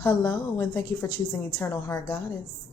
Hello, and thank you for choosing Eternal Heart Goddess.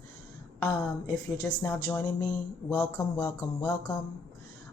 If you're just now joining me, welcome, welcome, welcome.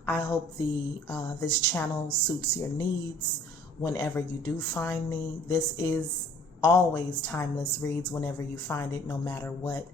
I hope the this channel suits your needs whenever you do find me. This is always timeless reads whenever you find it, no matter what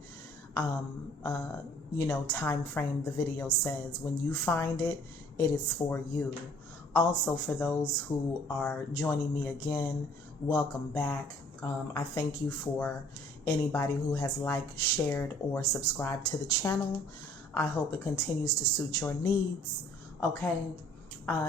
time frame the video says. When you find it, it is for you. Also, for those who are joining me again, welcome back. I thank you for anybody who has liked, shared, or subscribed to the channel. I hope it continues to suit your needs. Okay,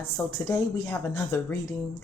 so today we have another reading.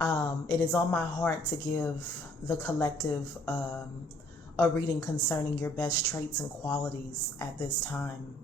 It is on my heart to give the collective a reading concerning your best traits and qualities at this time.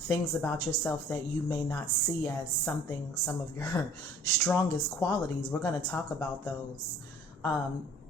Things about yourself that you may not see as some of your strongest qualities. We're going to talk about those.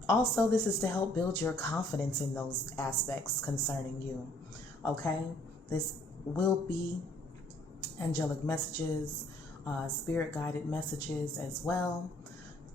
Also, this is to help build your confidence in those aspects concerning you. Okay, this will be angelic messages, spirit guided messages as well.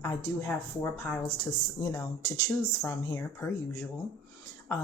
I do have 4 piles to choose from here per usual.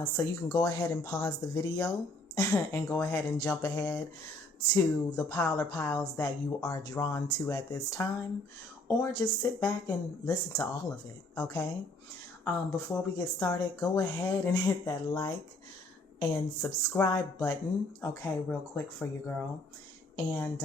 So you can go ahead and pause the video and go ahead and jump ahead to the pile or piles that you are drawn to at this time, or just sit back and listen to all of it. Okay. Before we get started, go ahead and hit that like and subscribe button. Okay. Real quick for you, girl. And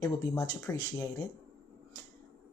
it would be much appreciated.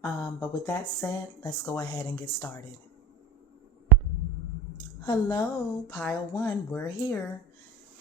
But with that said, let's go ahead and get started. Hello, pile 1. We're here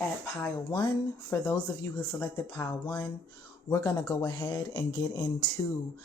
at pile 1. For those of you who selected pile 1, we're going to go ahead and get into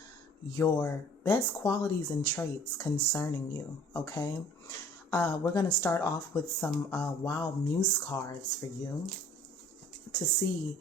your best qualities and traits concerning you. Okay. We're going to start off with some wild muse cards for you to see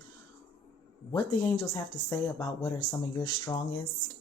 what the angels have to say about what are some of your strongest,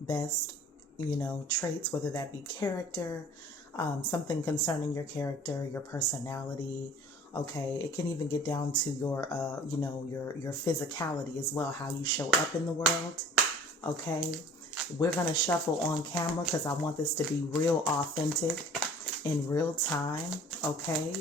best, traits, whether that be character, something concerning your character, your personality. Okay. It can even get down to your, your physicality as well, how you show up in the world. Okay. We're going to shuffle on camera because I want this to be real authentic in real time. Okay.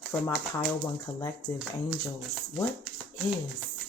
For my pile 1 collective angels, what is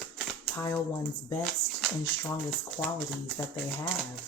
pile 1's best and strongest qualities that they have?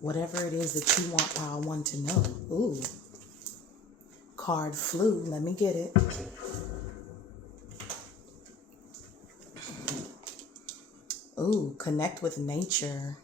Whatever it is that you want pile 1 to know. Ooh. Card flew. Let me get it. Ooh, connect with nature.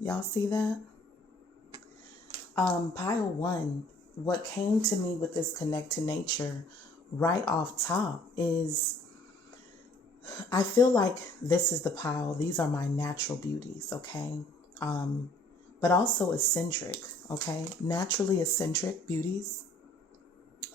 Y'all see that? Pile 1, what came to me with this connect to nature right off top is I feel like this is the pile. These are my natural beauties, okay? But also eccentric, okay? Naturally eccentric beauties.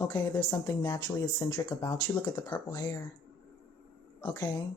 Okay, there's something naturally eccentric about you. Look at the purple hair. Okay.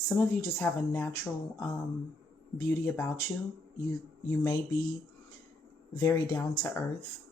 Some of you just have a natural beauty about you. You may be very down to earth,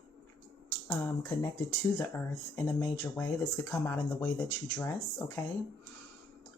connected to the earth in a major way. This could come out in the way that you dress. Okay.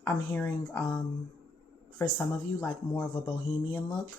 I'm hearing for some of you like more of a bohemian look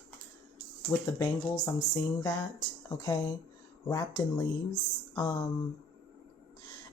with the bangles. I'm seeing that. Okay. Wrapped in leaves.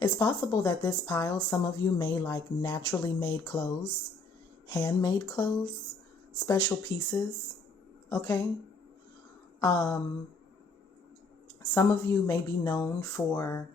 It's possible that this pile, some of you may like naturally made clothes, handmade clothes, special pieces. Okay. Some of you may be known for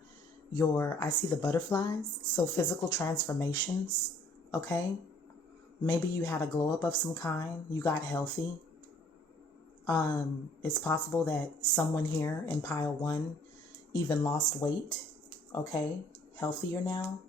I see the butterflies, so physical transformations. Okay. Maybe you had a glow up of some kind. You got healthy. It's possible that someone here in pile 1 even lost weight. Okay. Healthier now.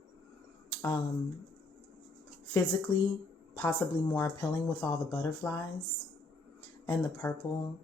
Physically, possibly more appealing with all the butterflies and the purple.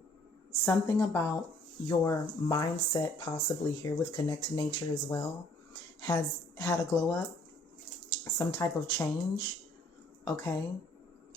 Something about your mindset, possibly here with connect to nature as well, has had a glow up, some type of change. Okay.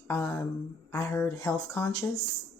I heard health conscious.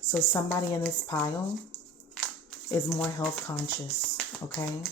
So somebody in this pile is more health conscious. Okay.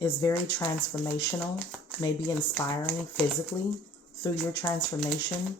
Is very transformational, maybe inspiring physically through your transformation.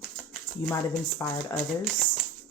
You might have inspired others.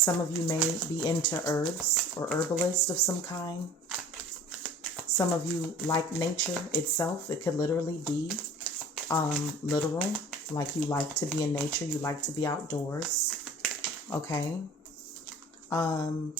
Some of you may be into herbs or herbalist of some kind. Some of you like nature itself. It could literally be literal, like you like to be in nature, you like to be outdoors. Okay.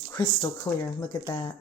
Crystal clear. Look at that.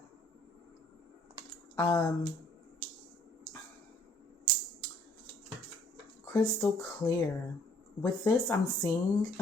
Crystal clear. With this, I'm seeing,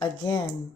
again,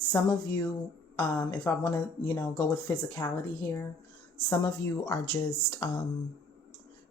some of you, if I want to, go with physicality here, some of you are just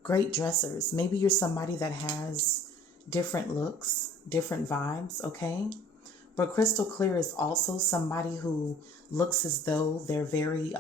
great dressers. Maybe you're somebody that has different looks, different vibes, okay? But crystal clear is also somebody who looks as though they're very,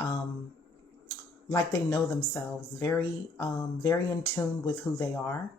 like they know themselves, very, very in tune with who they are.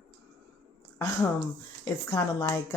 It's kind of like,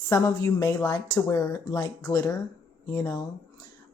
some of you may like to wear like glitter,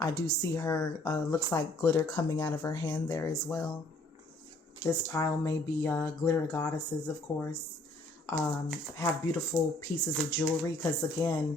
I do see her, looks like glitter coming out of her hand there as well. This pile may be glitter goddesses, of course. Have beautiful pieces of jewelry because, again,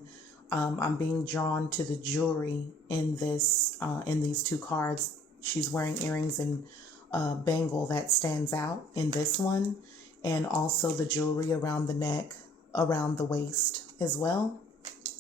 I'm being drawn to the jewelry in this, in these two cards. She's wearing earrings and a bangle that stands out in this one, and also the jewelry around the neck, around the waist as well.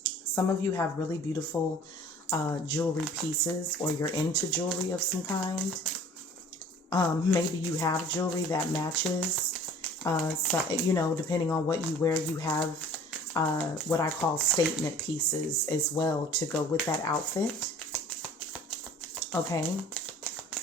Some of you have really beautiful jewelry pieces, or you're into jewelry of some kind. Maybe you have jewelry that matches, so, depending on what you wear, you have what I call statement pieces as well to go with that outfit. Okay.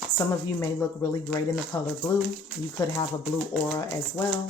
Some of you may look really great in the color blue. You could have a blue aura as well.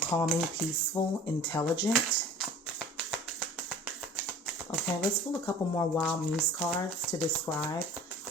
Calming, peaceful, intelligent. Okay, let's pull a couple more Wild Muse cards to describe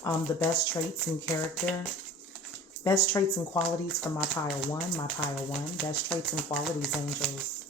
the best traits and character. Best traits and qualities for my pile one. Best traits and qualities, angels.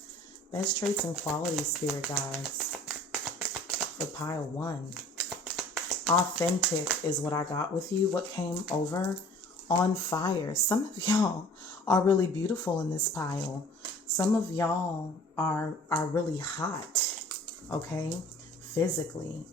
Best traits and qualities, spirit guides, for pile one. Authentic is what I got with you. What came over? On fire. Some of y'all are really beautiful in this pile. Some of y'all are really hot, okay, physically.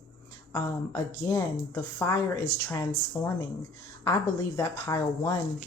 Again, the fire is transforming. I believe that pile one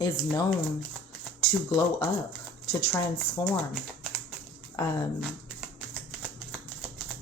is known to glow up, to transform,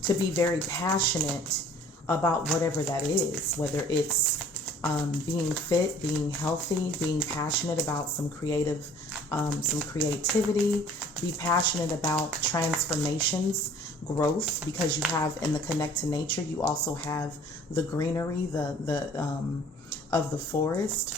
to be very passionate about whatever that is, whether it's being fit, being healthy, being passionate about some creativity, be passionate about transformations, growth, because you have in the connect to nature, you also have the greenery, of the forest.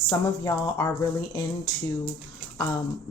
Some of y'all are really into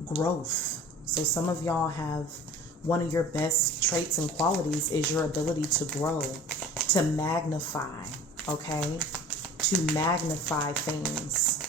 growth. So some of y'all have one of your best traits and qualities is your ability to grow, to magnify, okay? To magnify things.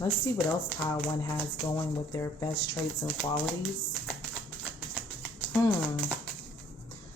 Let's see what else pile one has going with their best traits and qualities.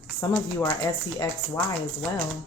Some of you are SEXY as well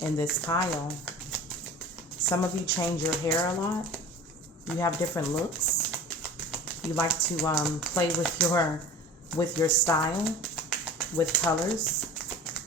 in this pile. Some of you change your hair a lot. You have different looks. You like to play with your style, with colors.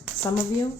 Some of you.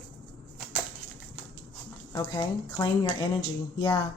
Okay, claim your energy. Yeah.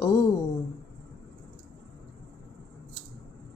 Ooh.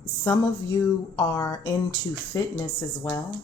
Some of you are into fitness as well.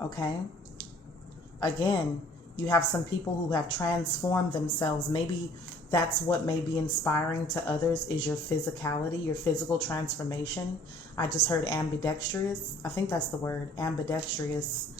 Okay. Again, you have some people who have transformed themselves. Maybe that's what may be inspiring to others is your physicality, your physical transformation. I just heard ambidextrous. I think that's the word, ambidextrous.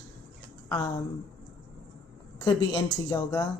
Could be into yoga.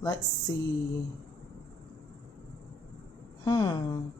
Let's see. Oh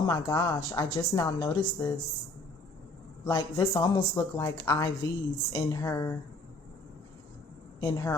my gosh, I just now noticed this. Like, this almost looked like IVs in her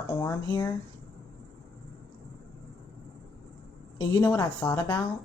arm here. And you know what I thought about?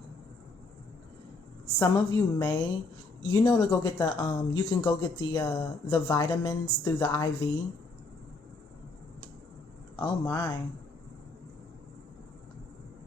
Some of you may, to go get the you can go get the vitamins through the IV. Oh my.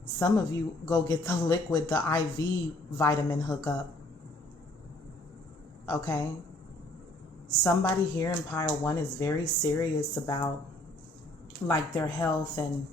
Some of you go get the liquid, the IV vitamin hookup. okay? Somebody here in pile 1 is very serious about like their health and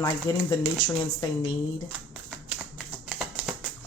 like getting the nutrients they need,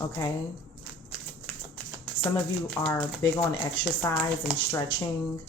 okay? Some of you are big on exercise and stretching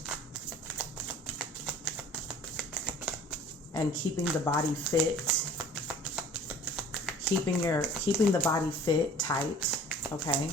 and keeping the body fit, keeping the body fit, tight, okay?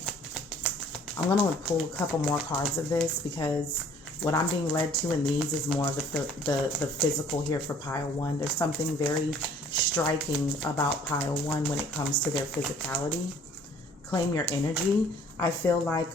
I'm gonna pull a couple more cards of this because what I'm being led to in these is more of the physical here for pile 1. There's something very striking about pile 1 when it comes to their physicality. Claim your energy. I feel like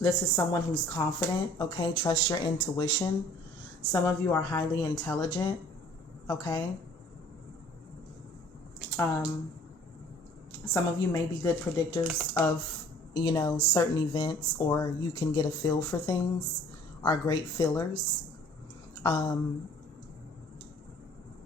this is someone who's confident, okay? Trust your intuition. Some of you are highly intelligent, okay? Some of you may be good predictors of, you know, certain events, or you can get a feel for things, are great fillers.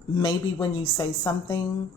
Maybe when you say something,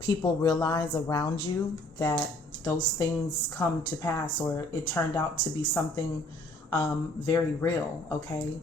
people realize around you that those things come to pass, or it turned out to be something very real, okay?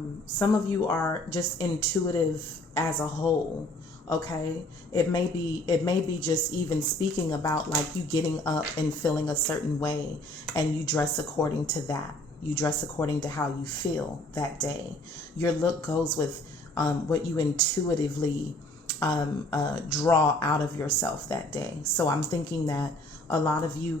Some of you are just intuitive as a whole, okay? It may be just even speaking about like you getting up and feeling a certain way, and you dress according to that. You dress according to how you feel that day. Your look goes with what you intuitively draw out of yourself that day. So I'm thinking that a lot of you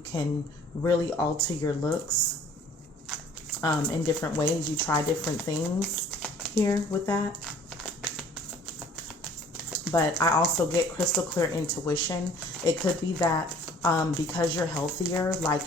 can really alter your looks in different ways. You try different things here with that. But I also get crystal clear intuition. It could be that because you're healthier, like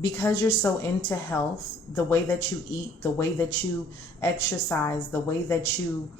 because you're so into health, the way that you eat, the way that you exercise, the way that you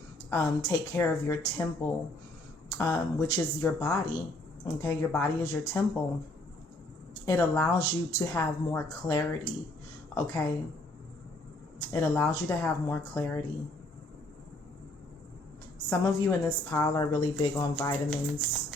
take care of your temple, which is your body, okay? Your body is your temple. It allows you to have more clarity, okay? It allows you to have more clarity. Some of you in this pile are really big on vitamins.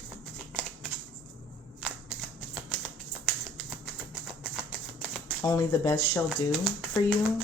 Only the best shall do for you.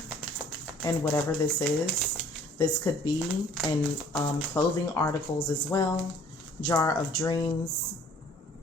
And whatever this is, this could be in clothing articles as well. Jar of dreams.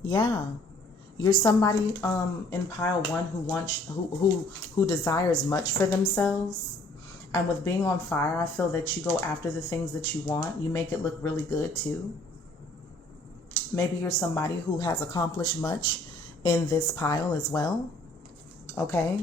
Yeah. You're somebody in pile 1 who desires much for themselves. And with being on fire, I feel that you go after the things that you want. You make it look really good too. Maybe you're somebody who has accomplished much in this pile as well. Okay?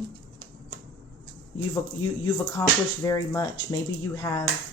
You've accomplished very much. Maybe you have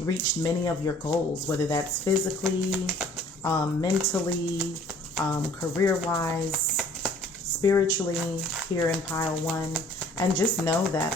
reached many of your goals, whether that's physically, mentally, career-wise, spiritually here in pile 1. And just know that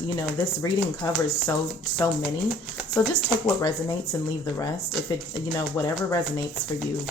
you know, this reading covers so many. So just take what resonates and leave the rest. If it, you know, whatever resonates for you,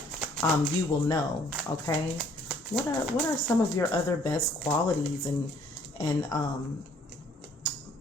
you will know, okay? What are some of your other best qualities and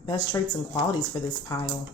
best traits and qualities for this pile?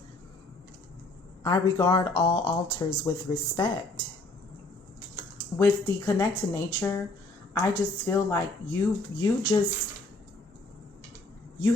I regard all altars with respect. With the connect to nature, I just feel like you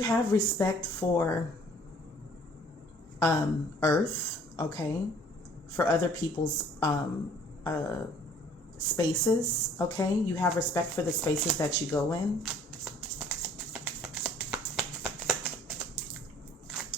have respect for earth, okay? For other people's spaces, okay? You have respect for the spaces that you go in.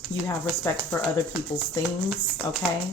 You have respect for other people's things, okay?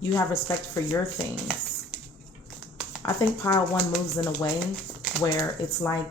You have respect for your things. I think pile 1 moves in a way where it's like,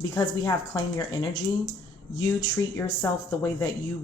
because we have claim your energy, you treat yourself the way that you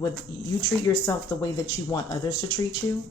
treat yourself the way that you want others to treat you.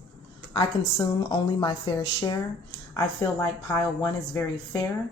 I consume only my fair share. I feel like pile 1 is very fair,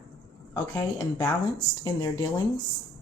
okay, and balanced in their dealings.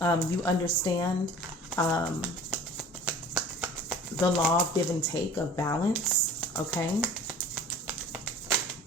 You understand the law of give and take, of balance, okay?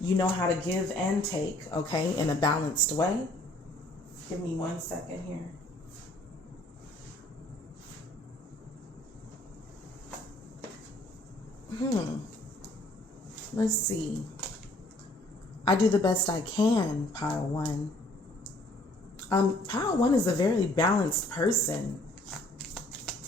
You know how to give and take, okay, in a balanced way. Give me 1 second here. Let's see. I do the best I can, pile one. Pile one is a very balanced person.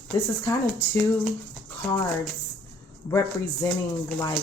This is kind of two cards representing like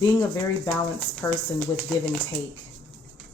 being a very balanced person with give and take.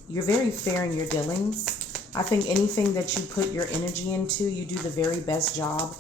You're very fair in your dealings. I think anything that you put your energy into, you do the very best job.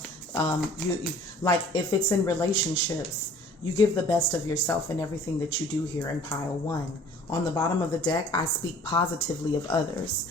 You like if it's in relationships, you give the best of yourself in everything that you do here in pile one. On the bottom of the deck, I speak positively of others.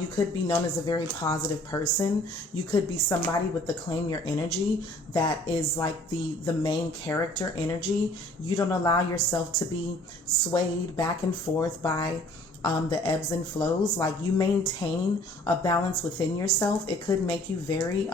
You could be known as a very positive person. You could be somebody with the claim your energy that is like the main character energy. You don't allow yourself to be swayed back and forth by the ebbs and flows. Like you maintain a balance within yourself. It could make you very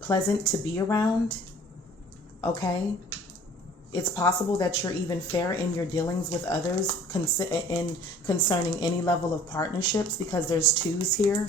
pleasant to be around. Okay. It's possible that you're even fair in your dealings with others concerning any level of partnerships, because there's twos here.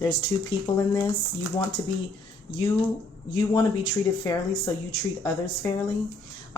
There's two people in this. You want to be treated fairly, so you treat others fairly.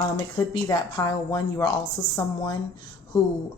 It could be that pile one, you are also someone who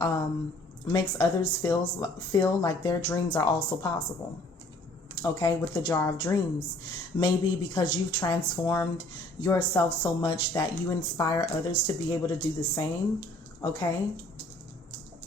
makes others feel like their dreams are also possible. Okay, with the jar of dreams. Maybe because you've transformed yourself so much that you inspire others to be able to do the same. Okay,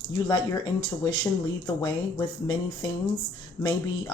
you let your intuition lead the way with many things. Maybe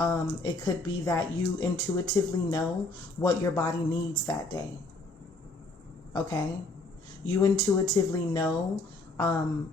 it could be that you intuitively know what your body needs that day. Okay, you intuitively know how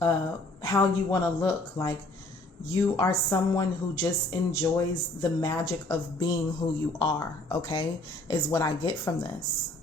you want to look. Like you are someone who just enjoys the magic of being who you are, okay, is what I get from this.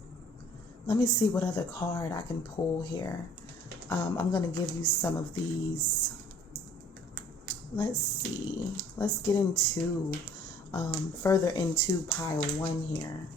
Let me see what other card I can pull here. I'm going to give you some of these. Let's see. Let's get into further into pile one here.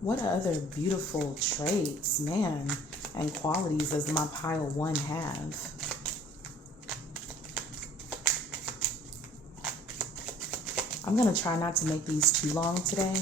What other beautiful traits, man, and qualities does my pile one have? I'm going to try not to make these too long today.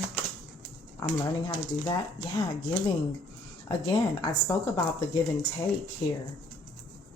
I'm learning how to do that. Yeah, giving. Again, I spoke about the give and take here.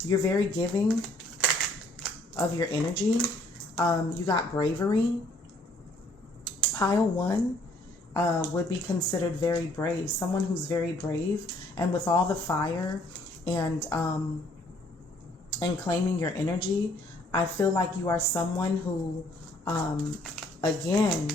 You're very giving of your energy. You got bravery. Pile one would be considered very brave. Someone who's very brave. And with all the fire and claiming your energy, I feel like you are someone who... again,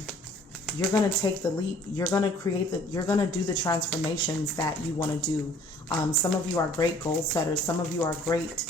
you're going to take the leap. You're going to do the transformations that you want to do. Some of you are great goal setters. Some of you are great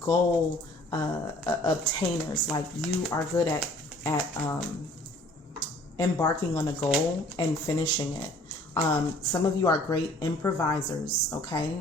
goal obtainers. Like you are good at embarking on a goal and finishing it. Some of you are great improvisers. Okay.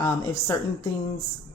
If certain things,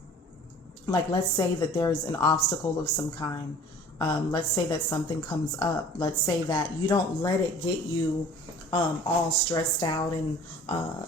like let's say that there's an obstacle of some kind. Let's say that something comes up. Let's say that you don't let it get you all stressed out and,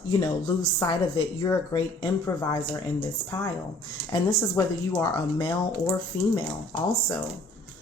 lose sight of it. You're a great improviser in this pile. And this is whether you are a male or female also.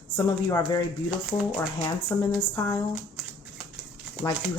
Some of you are very beautiful or handsome in this pile. Like you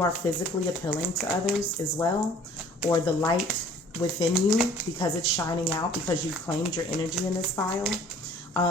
are physically appealing to others as well. Or the light within you, because it's shining out, because you've claimed your energy in this pile.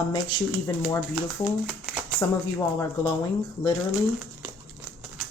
Makes you even more beautiful. Some of you all are glowing, literally.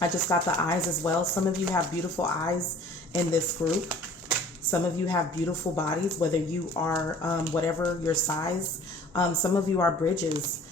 I just got the eyes as well. Some of you have beautiful eyes in this group. Some of you have beautiful bodies, whether you are whatever your size. Some of you are bridges.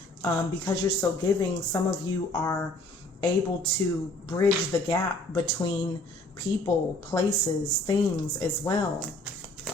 Because you're so giving, some of you are able to bridge the gap between people, places, things as well.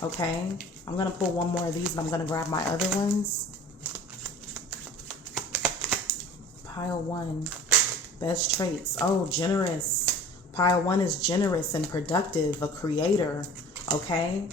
Okay? I'm going to pull one more of these and I'm going to grab my other ones. Pile one, best traits. Oh, generous. Pile one is generous and productive, a creator. Okay.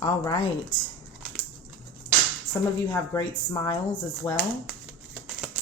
All right. Some of you have great smiles as well.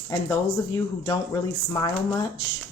And those of you who don't really smile much,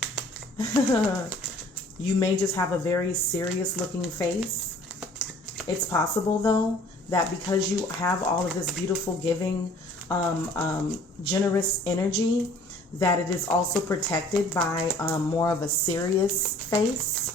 you may just have a very serious looking face. It's possible, though, that because you have all of this beautiful, giving, generous energy, that it is also protected by more of a serious face.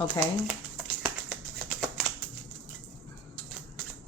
Okay.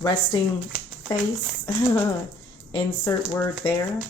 Resting face. Insert word there.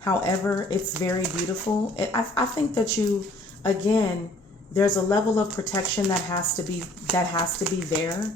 However, it's very beautiful. I think that you, again, there's a level of protection that has to be there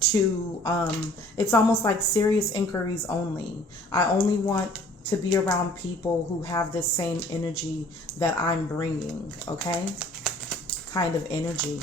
to, it's almost like serious inquiries only. I only want to be around people who have this same energy that I'm bringing, okay? Kind of energy.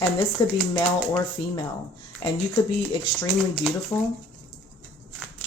And this could be male or female. And you could be extremely beautiful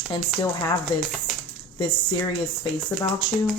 and still have this serious face about you,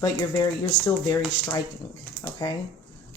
but you're still very striking, okay?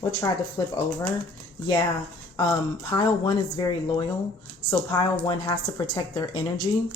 We'll try to flip over. Yeah, pile 1 is very loyal, so pile 1 has to protect their energy.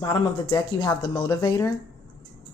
Bottom of the deck, you have the motivator,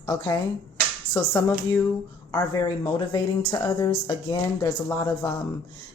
okay? So some of you are very motivating to others. Again, there's a lot of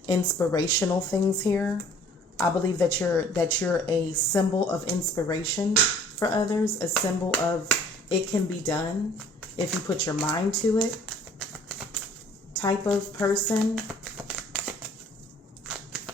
inspirational things here. I believe that you're a symbol of inspiration for others, a symbol of it can be done if you put your mind to it type of person.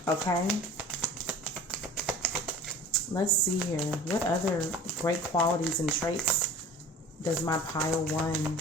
Okay. Let's see here. What other great qualities and traits does my pile 1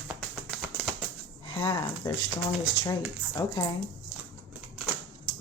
have? Their strongest traits. Okay.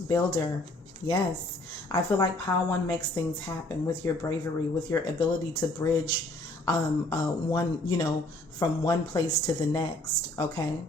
Builder. Yes. I feel like pile 1 makes things happen with your bravery, with your ability to bridge from one place to the next, okay?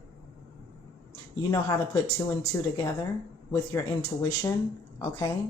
You know how to put 2 and 2 together with your intuition, okay?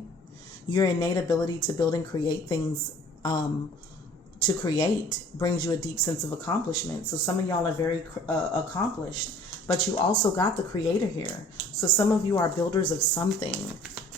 Your innate ability to build and create things, to create brings you a deep sense of accomplishment. So some of y'all are very accomplished, but you also got the creator here. So some of you are builders of something,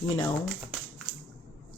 you know,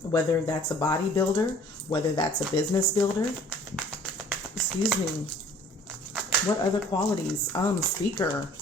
whether that's a bodybuilder, whether that's a business builder. Excuse me. What other qualities? Speaker.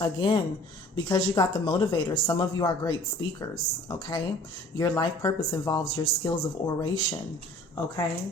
Again, because you got the motivator, some of you are great speakers, okay? Your life purpose involves your skills of oration, okay?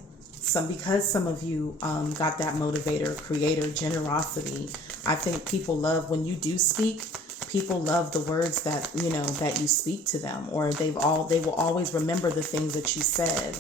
Because some of you got that motivator, creator, generosity. I think people love when you do speak. People love the words that, you know, that you speak to them, or they will always remember the things that you said.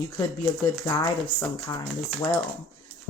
You could be a good guide of some kind as well.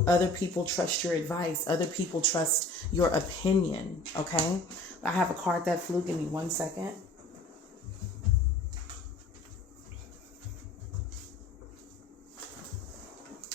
Other people trust your advice. Other people trust your opinion, okay? I have a card that flew. Give me 1 second.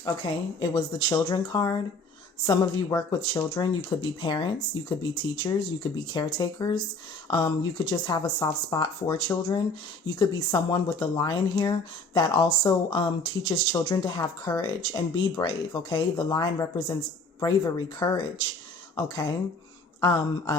Okay, it was the children card. Some of you work with children. You could be parents, you could be teachers, you could be caretakers. You could just have a soft spot for children. You could be someone with the lion here that also teaches children to have courage and be brave, okay? The lion represents bravery, courage, okay?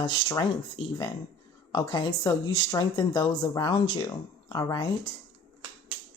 Strength even, okay? So you strengthen those around you, all right?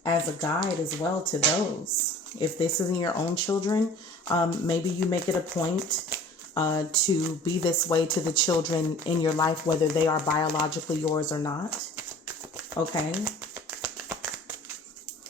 As a guide as well to those. If this isn't your own children, maybe you make it a point to be this way to the children in your life, whether they are biologically yours or not. Okay.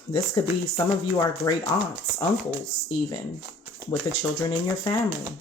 This could be, some of you are great aunts, uncles, even with the children in your family.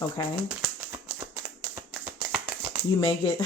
Okay. You may get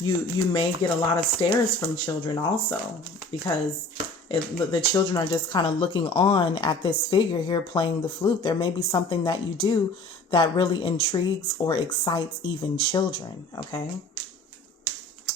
you may get a lot of stares from children also, because the children are just kind of looking on at this figure here playing the flute. There may be something that you do that really intrigues or excites even children, okay?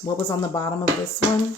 What was on the bottom of this one?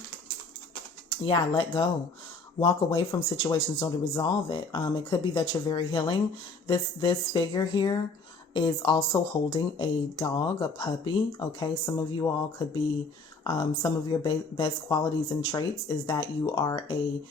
Yeah, let go. Walk away from situations or to resolve it. It could be that you're very healing. This figure here is also holding a dog, a puppy, okay? Some of you all could be, some of your best qualities and traits is that you are a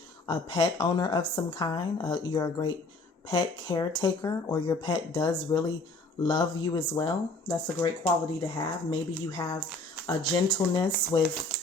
pet owner of some kind. You're a great pet caretaker, or your pet does really love you as well. That's a great quality to have. Maybe you have a gentleness with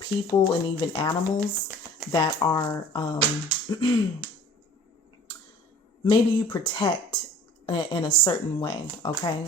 people and even animals that are, maybe you protect in a certain way, okay?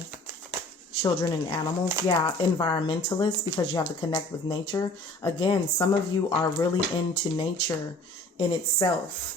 children and animals. Yeah, environmentalists, because you have to connect with nature. Again, some of you are really into nature in itself.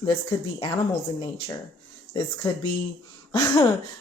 This could be animals in nature. This could be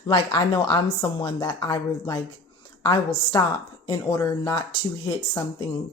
like, I know I'm someone that I will stop in order not to hit something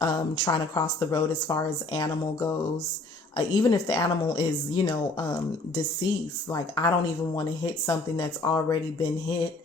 trying to cross the road as far as animal goes. Even if the animal is, deceased, like I don't even want to hit something that's already been hit.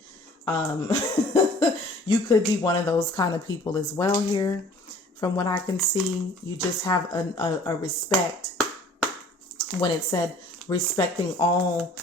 You could be one of those kind of people as well here. From what I can see, you just have a respect. When it said respecting all,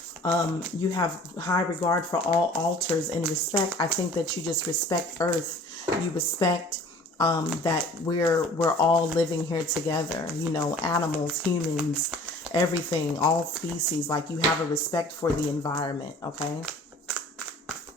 you have high regard for all altars and respect. I think that you just respect earth. You respect that we're all living here together, animals, humans, everything, all species. Like, you have a respect for the environment. Okay,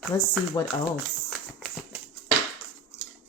let's see what else,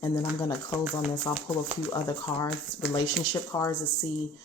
and then I'm gonna close on this. I'll pull a few other cards, relationship cards, to see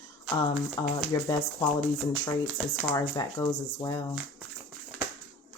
your best qualities and traits as far as that goes as well.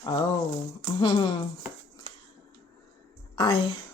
Oh,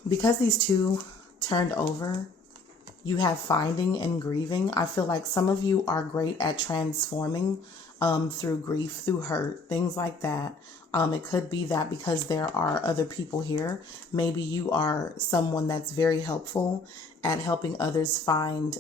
because these two turned over, you have finding and grieving. I feel like some of you are great at transforming through grief, through hurt, things like that. It could be that because there are other people here, maybe you are someone that's very helpful at helping others find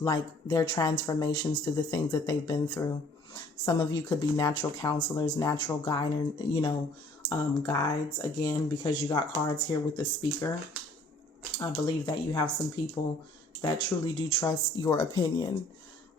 like their transformations through the things that they've been through. Some of you could be natural counselors, natural guide, guides, again, because you got cards here with the speaker. I believe that you have some people that truly do trust your opinion,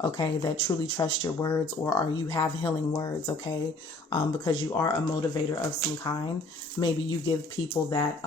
okay, that truly trust your words, or you have healing words, okay, because you are a motivator of some kind. Maybe you give people that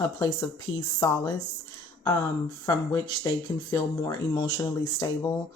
a place of peace, solace, from which they can feel more emotionally stable.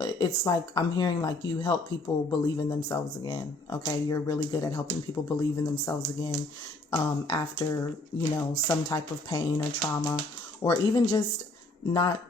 It's like, I'm hearing like you help people believe in themselves again. Okay, you're really good at helping people believe in themselves again after, some type of pain or trauma, or even just not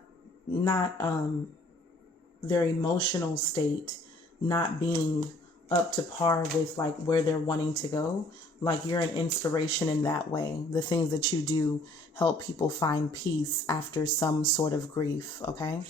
their emotional state not being up to par with like where they're wanting to go. Like, you're an inspiration in that way. The things that you do help people find peace after some sort of grief. Okay.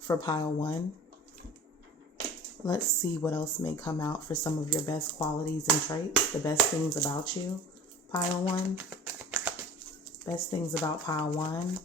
For pile one, let's see what else may come out for some of your best qualities and traits, the best things about you, pile one. Best things about pile one.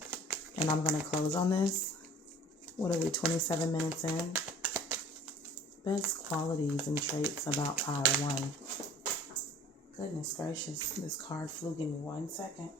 And I'm going to close on this. What are we, 27 minutes in? Best qualities and traits about pile one. Goodness gracious, this card flew. Give me 1 second.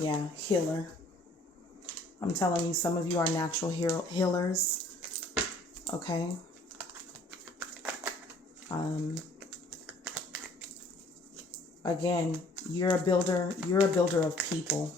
Yeah, healer. I'm telling you, some of you are natural healers. Okay. Again, you're a builder. You're a builder of people.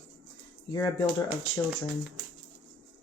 You're a builder of children.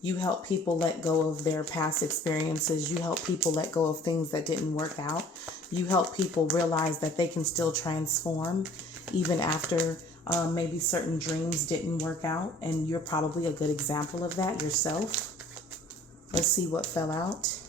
You help people let go of their past experiences. You help people let go of things that didn't work out. You help people realize that they can still transform even after maybe certain dreams didn't work out. And you're probably a good example of that yourself. Let's see what fell out.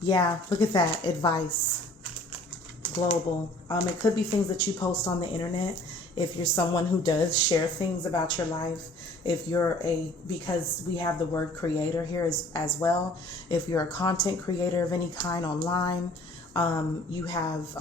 Yeah, look at that. Advice. Global. It could be things that you post on the internet. If you're someone who does share things about your life, if you're because we have the word creator here as well. If you're a content creator of any kind online, you have,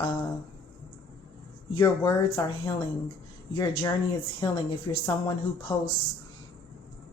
your words are healing. Your journey is healing. If you're someone who posts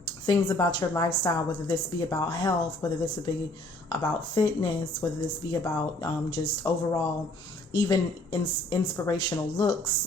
things about your lifestyle, whether this be about health, whether this be about fitness, whether this be about just overall, even inspirational looks,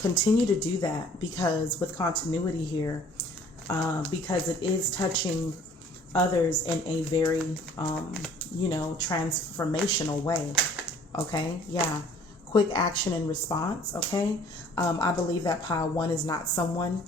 continue to do that, because with continuity here, because it is touching others in a very, transformational way. Okay. Yeah. Quick action and response. Okay. I believe that pile one is not someone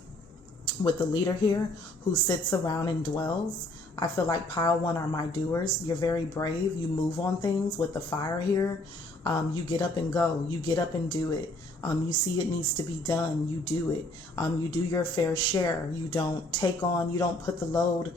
with the leader here who sits around and dwells. I feel like pile one are my doers. You're very brave. You move on things with the fire here. You get up and go. You get up and do it. You see it needs to be done. You do it. You do your fair share. You don't take on, you don't put the load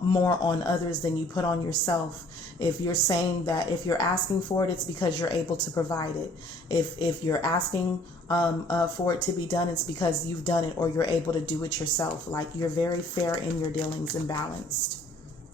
more on others than you put on yourself. If you're saying that, if you're asking for it, it's because you're able to provide it. If you're asking for it to be done, it's because you've done it or you're able to do it yourself. Like, you're very fair in your dealings and balanced.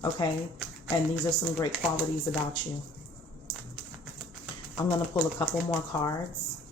Okay? And these are some great qualities about you. I'm going to pull a couple more cards.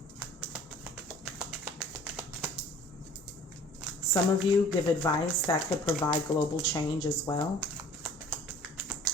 Some of you give advice that could provide global change as well.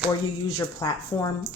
Or you use your platform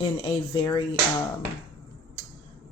in a very,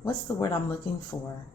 what's the word I'm looking for?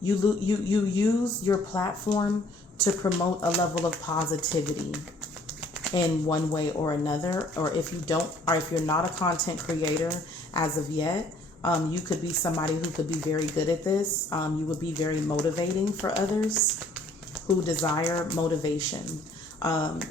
You use your platform to promote a level of positivity in one way or another. Or if you don't, or if you're not a content creator as of yet, you could be somebody who could be very good at this. You would be very motivating for others who desire motivation.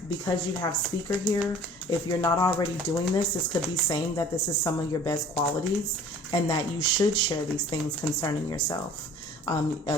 Because you have speaker here, if you're not already doing this, this could be saying that this is some of your best qualities and that you should share these things concerning yourself.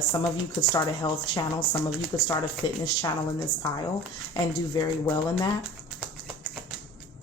Some of you could start a health channel. Some of you could start a fitness channel in this pile and do very well in that.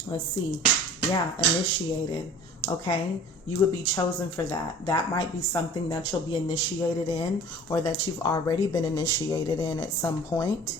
Let's see. Yeah, initiated. Okay, you would be chosen for that. That might be something that you'll be initiated in, or that you've already been initiated in at some point.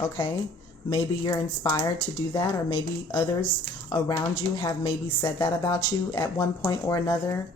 Okay, maybe you're inspired to do that, or maybe others around you have maybe said that about you at one point or another,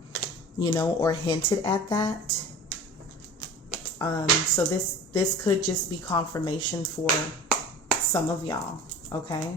you know, or hinted at that. So this could just be confirmation for some of y'all. Okay.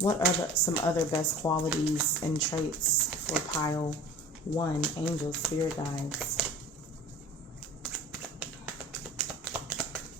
What are some other best qualities and traits for pile one? Angels, spirit guides.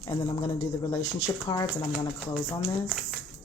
And then I'm going to do the relationship cards and I'm going to close on this.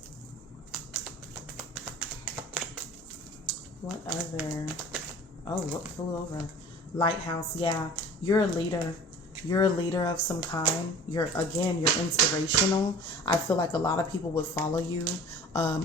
What other? Oh, what flew over? Lighthouse. Yeah, you're a leader. You're a leader of some kind. You're inspirational. I feel like a lot of people would follow you,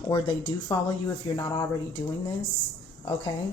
or they do follow you if you're not already doing this. Okay?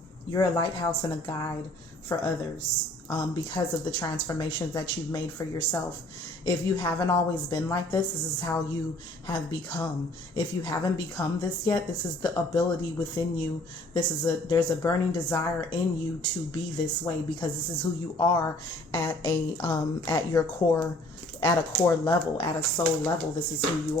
You're a lighthouse and a guide for others because of the transformations that you've made for yourself. If you haven't always been like this, this is how you have become. If you haven't become this yet, this is the ability within you. There's a burning desire in you to be this way, because this is who you are at your core, at a core level, at a soul level. This is who you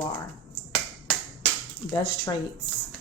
are. Best traits,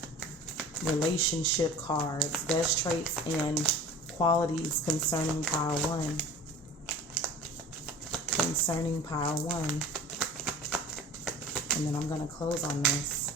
relationship cards, best traits and qualities concerning pile one. Concerning pile one. And then I'm going to close on this.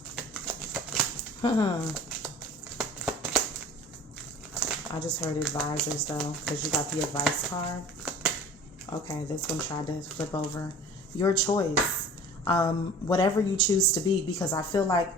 I just heard advisors though, because you got the advice card. Okay, this one tried to flip over. Your choice. Whatever you choose to be, because I feel like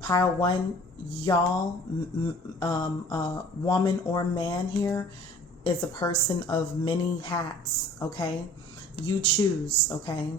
pile one, y'all, woman or man here, is a person of many hats. Okay, you choose. Okay,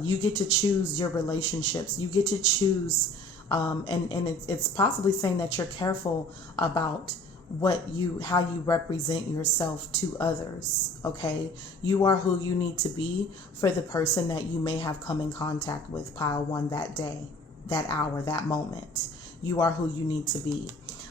you get to choose your relationships. You get to choose, and it's possibly saying that you're careful about how you represent yourself to others. Okay, you are who you need to be for the person that you may have come in contact with, pile one, that day, that hour, that moment. You are who you need to be.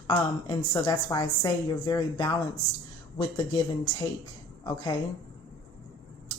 And so that's why I say you're very balanced with the give and take. Okay.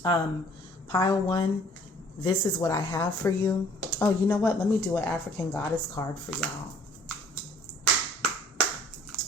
Pile one, this is what I have for you. Oh, you know what? Let me do an African goddess card for y'all.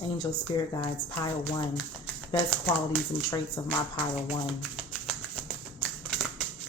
Angel, spirit guides, pile one. Best qualities and traits of my pile one.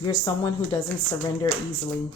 You're someone who doesn't surrender easily.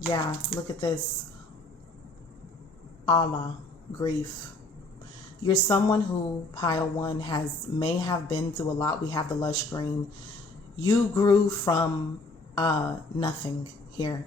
Yeah, look at this. Allah, grief. You're someone who, pile one, may have been through a lot. We have the lush green. You grew from nothing here.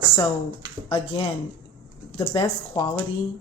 So again, the best quality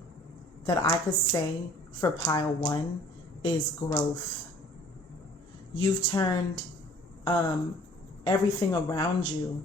that I could say for pile one is growth. You've turned everything around you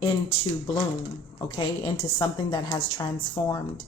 into bloom, okay, into something that has transformed,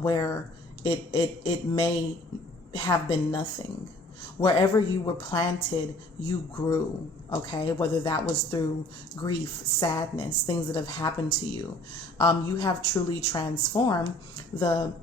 where it may have been nothing. Wherever you were planted, you grew, okay? Whether that was through grief, sadness, things that have happened to you. You have truly transformed. The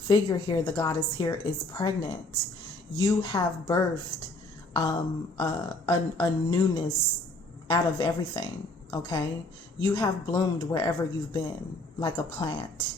figure here, the goddess here, is pregnant. You have birthed a newness out of everything, okay? You have bloomed wherever you've been, like a plant.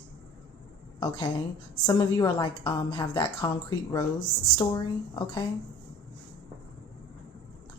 Okay, some of you are like, have that concrete rose story, okay?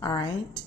All right.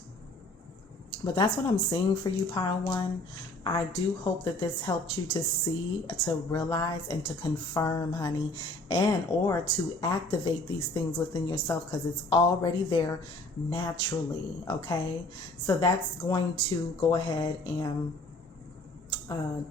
But that's what I'm seeing for you, pile one. I do hope that this helped you to see, to realize, and to confirm, honey, and or to activate these things within yourself, because it's already there naturally, okay? So that's going to go ahead and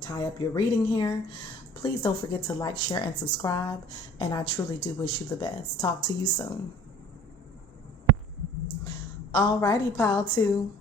tie up your reading here. Please don't forget to like, share, and subscribe. And I truly do wish you the best. Talk to you soon. Alrighty, pile two.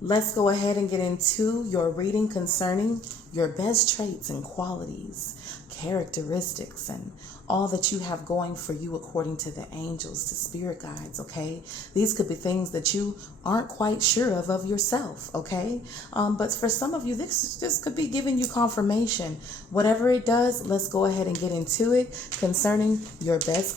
Let's go ahead and get into your reading concerning your best traits and qualities, characteristics, and all that you have going for you according to the angels, to spirit guides, okay? These could be things that you aren't quite sure of yourself, okay? But for some of you, this could be giving you confirmation. Whatever it does, let's go ahead and get into it concerning your best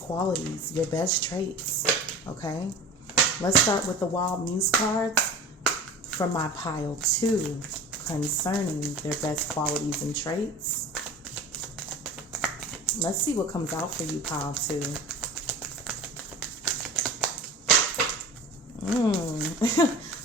qualities, your best traits, okay? Let's start with the Wild Muse cards for my pile two concerning their best qualities and traits. Let's see what comes out for you, pile two.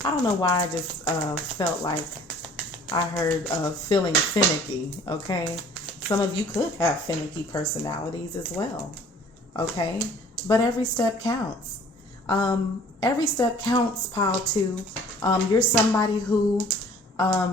I don't know why I just felt like I heard feeling finicky, okay? Some of you could have finicky personalities as well, okay? But every step counts. Every step counts, pile two. You're somebody who,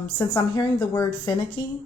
since I'm hearing the word finicky,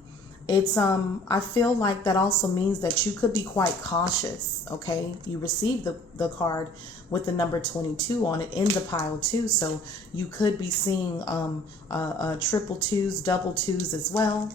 it's I feel like that also means that you could be quite cautious, okay? You received the card with the number 22 on it in the pile two, so you could be seeing triple twos, double twos as well.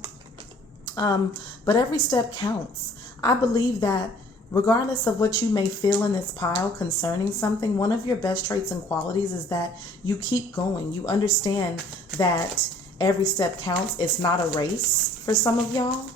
But every step counts. I believe that regardless of what you may feel in this pile concerning something, one of your best traits and qualities is that you keep going. You understand that every step counts. It's not a race for some of y'all.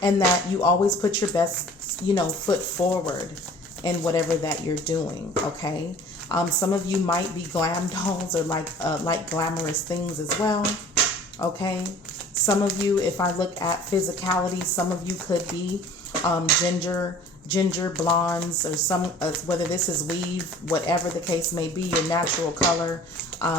And that you always put your best, foot forward in whatever that you're doing, okay? Some of you might be glam dolls or like glamorous things as well, okay? Some of you, if I look at physicality, some of you could be ginger blondes, or whether this is weave, whatever the case may be, your natural color.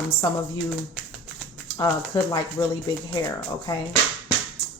Some of you could like really big hair, okay?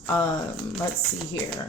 Let's see here.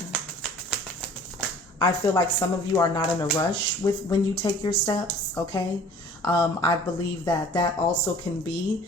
I feel like some of you are not in a rush when you take your steps, okay? I believe that also can be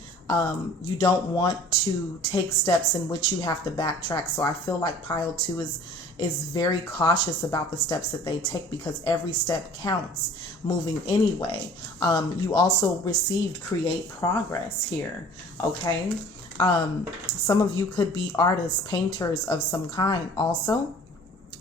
you don't want to take steps in which you have to backtrack. So I feel like pile two is very cautious about the steps that they take, because every step counts moving anyway. You also received create progress here, okay? Some of you could be artists, painters of some kind also,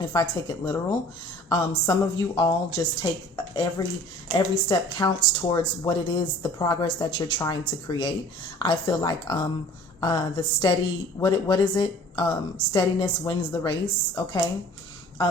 if I take it literal. Some of you all just take every step counts towards what it is, the progress that you're trying to create. I feel like the steady, what is it? Steadiness wins the race, okay?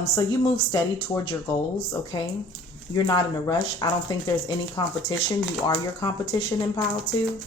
So you move steady towards your goals, okay? You're not in a rush. I don't think there's any competition. You are your competition in pile two,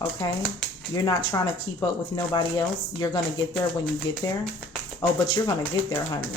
okay? You're not trying to keep up with nobody else. You're going to get there when you get there. Oh, but you're going to get there, honey.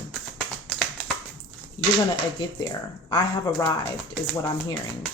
You're going to get there. I have arrived is what I'm hearing.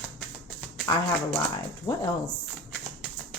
I have arrived. What else?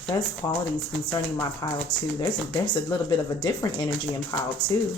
Best qualities concerning my pile two. There's a little bit of a different energy in pile two.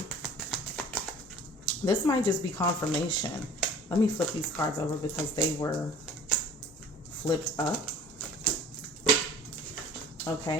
This might just be confirmation. Let me flip these cards over because they were flipped up. Okay.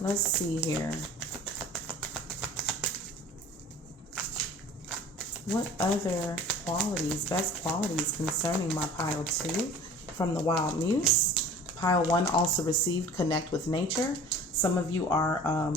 Let's see here. What other qualities, best qualities concerning my pile two from the Wild Muse? Pile 1 also received connect with nature. Some of you are,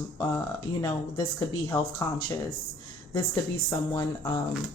you know, this could be health conscious. This could be someone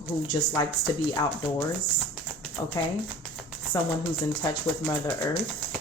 who just likes to be outdoors, okay? Someone who's in touch with Mother Earth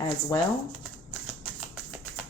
as well.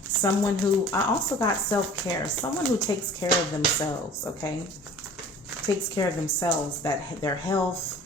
Someone who, I also got self-care. Someone who takes care of themselves, okay? Takes care of themselves, that their health,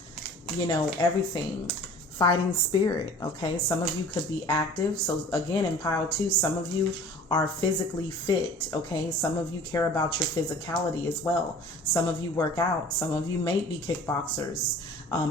you know, everything. Fighting spirit, okay? Some of you could be active. So again, in pile 2, some of you are physically fit, okay? Some of you care about your physicality as well. Some of you work out. Some of you may be kickboxers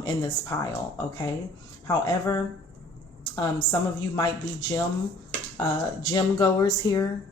in this pile, okay? However, some of you might be gym goers here.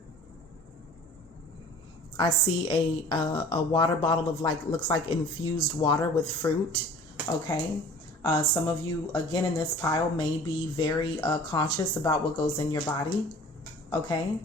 I see a water bottle of looks like infused water with fruit, okay? Some of you, again, in this pile may be very conscious about what goes in your body, okay?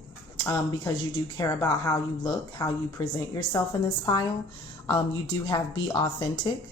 Because you do care about how you look, how you present yourself in this pile. You do have be authentic.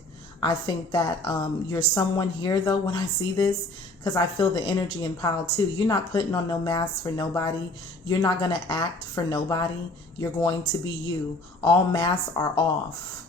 I think that you're someone here, though, when I see this, because I feel the energy in pile 2. You're not putting on no mask for nobody. You're not going to act for nobody. You're going to be you. All masks are off.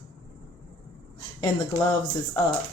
And the gloves is up.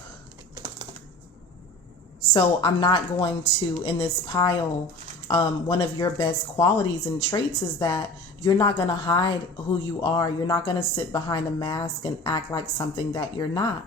So I'm not going to, in this pile, one of your best qualities and traits is that you're not going to hide who you are. You're not going to sit behind a mask and act like something that you're not.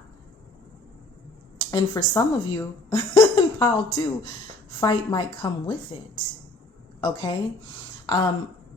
And for some of you, in pile 2, fight might come with it. Okay?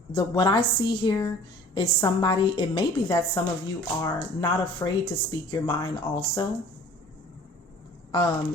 What I see here is somebody, it may be that some of you are not afraid to speak your mind also.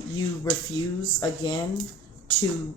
You refuse, again, to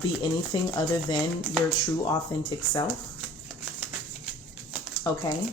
be anything other than your true, authentic self. Okay?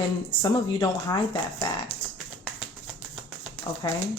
And some of you don't hide that fact. Okay?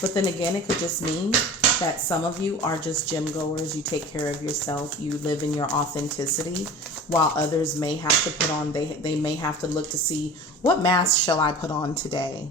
But then again, it could just mean that some of you are just gym goers. You take care of yourself. You live in your authenticity, while others may have to put on, they may have to look to see, what mask shall I put on today?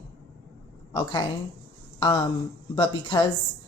Okay? But because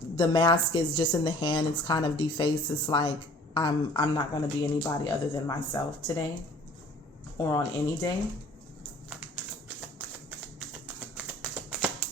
the mask is just in the hand, it's kind of defaced. It's like, I'm not going to be anybody other than myself today or on any day.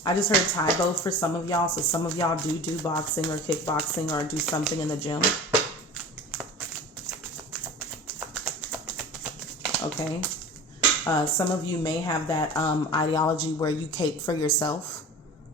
I just heard Taibo for some of y'all. So some of y'all do boxing or kickboxing or do something in the gym. Okay. Some of you may have that ideology where you cape for yourself.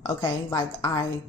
Okay. Like I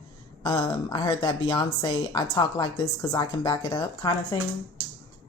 heard that Beyonce, I talk like this because I can back it up kind of thing.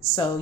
So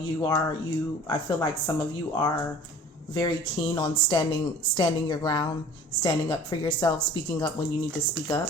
I feel like some of you are very keen on standing your ground, standing up for yourself, speaking up when you need to speak up,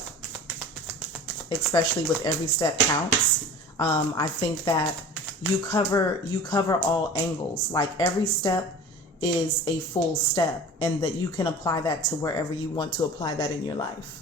especially with every step counts. I think that you cover all angles. Like every step is a full step, and that you can apply that to wherever you want to apply that in your life.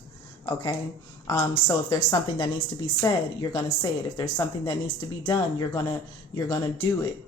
Okay. So if there's something that needs to be said, you're going to say it. If there's something that needs to be done, you're going to do it.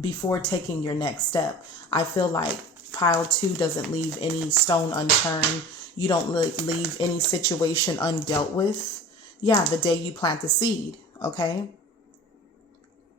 Before taking your next step. I feel like pile 2 doesn't leave any stone unturned. You don't leave any situation undealt with. Yeah, the day you plant the seed, okay?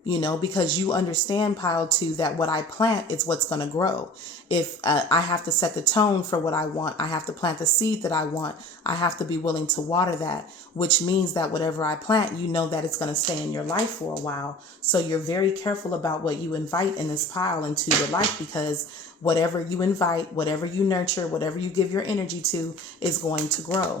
You know, because you understand, pile 2, that what I plant is what's going to grow. If I have to set the tone for what I want, I have to plant the seed that I want. I have to be willing to water that, which means that whatever I plant, you know that it's going to stay in your life for a while. So you're very careful about what you invite in this pile into your life, because whatever you invite, whatever you nurture, whatever you give your energy to is going to grow.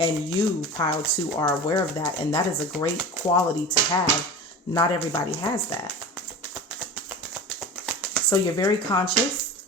And you, pile 2, are aware of that. And that is a great quality to have. Not everybody has that. So you're very cautious,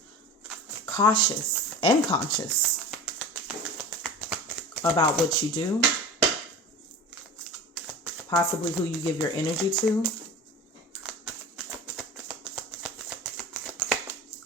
and conscious about what you do. Possibly who you give your energy to.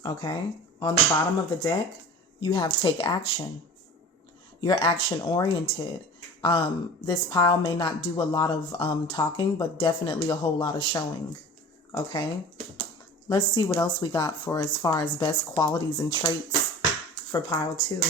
Okay. On the bottom of the deck, you have take action. You're action oriented. This pile may not do a lot of talking, but definitely a whole lot of showing. Okay. Let's see what else we got for as far as best qualities and traits for pile 2.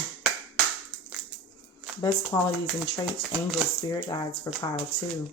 Best qualities and traits, angels, spirit guides for pile 2.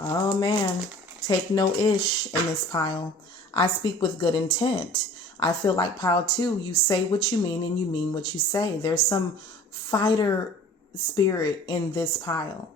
Oh man, take no ish in this pile. I speak with good intent. I feel like pile 2, you say what you mean and you mean what you say. There's some fighter spirit in this pile.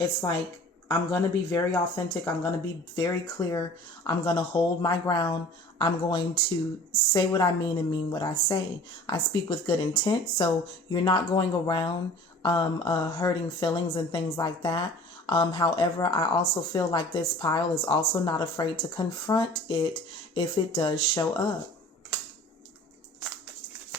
It's like, I'm going to be very authentic. I'm going to be very clear. I'm going to hold my ground. I'm going to say what I mean and mean what I say. I speak with good intent. So you're not going around hurting feelings and things like that. However, I also feel like this pile is also not afraid to confront it if it does show up.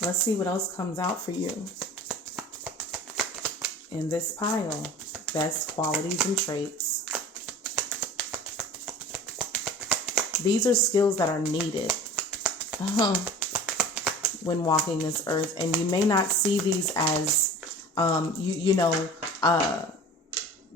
Let's see what else comes out for you in this pile. Best qualities and traits. These are skills that are needed when walking this earth, and you may not see these as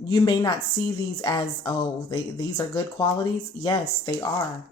you may not see these as, oh, these are good qualities. Yes, they are.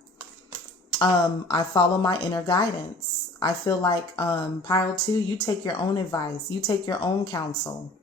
I follow my inner guidance. I feel like pile 2, you take your own advice. You take your own counsel.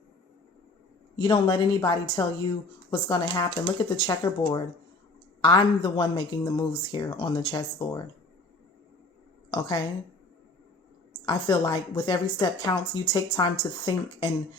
You don't let anybody tell you what's going to happen. Look at the checkerboard. I'm the one making the moves here on the chessboard. Okay? I feel like with every step counts, you take time to think and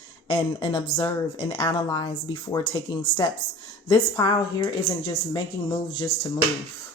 observe and analyze before taking steps. This pile here isn't just making moves just to move.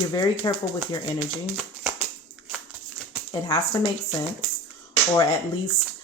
You're very careful with your energy. It has to make sense, or at least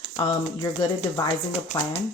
you're good at devising a plan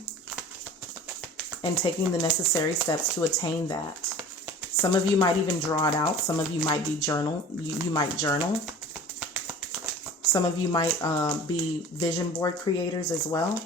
and taking the necessary steps to attain that. Some of you might even draw it out. Some of you might be you might journal. Some of you might be vision board creators as well.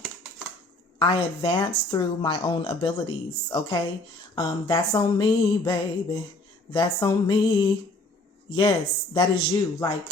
I advance through my own abilities, okay? That's on me, baby. That's on me. Yes, that is you. Like,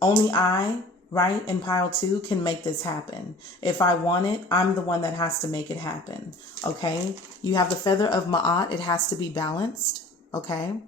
only I, right, in pile 2 can make this happen. If I want it, I'm the one that has to make it happen, okay? You have the feather of Ma'at. It has to be balanced, okay?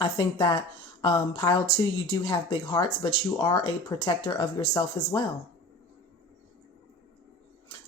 I think that pile 2, you do have big hearts, but you are a protector of yourself as well.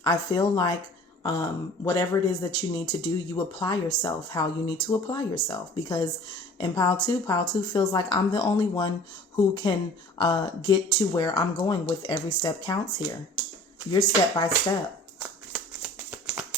I feel like whatever it is that you need to do, you apply yourself how you need to apply yourself, because in pile 2 feels like I'm the only one who can get to where I'm going with every step counts here. You're step by step.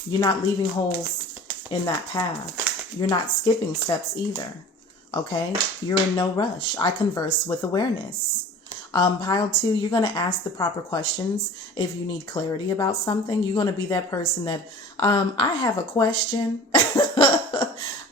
You're not leaving holes in that path. You're not skipping steps either. Okay? You're in no rush. I converse with awareness. Pile 2, you're going to ask the proper questions. If you need clarity about something, you're going to be that person that, I have a question.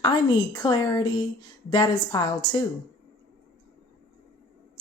I need clarity. That is pile 2.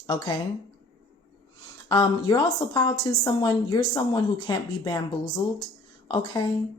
Okay. You're also pile 2, you're someone who can't be bamboozled. Okay.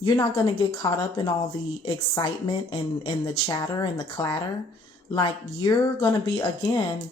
You're not going to get caught up in all the excitement and the chatter and the clatter. Like, you're going to be, again,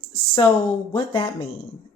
so what that mean?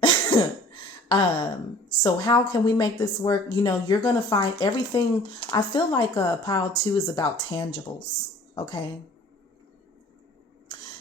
So how can we make this work? You know, you're going to find everything. I feel like pile 2 is about tangibles. Okay.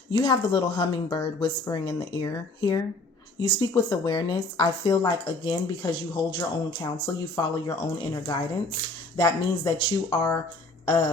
You have the little hummingbird whispering in the ear here. You speak with awareness. I feel like, again, because you hold your own counsel, you follow your own inner guidance. That means that you are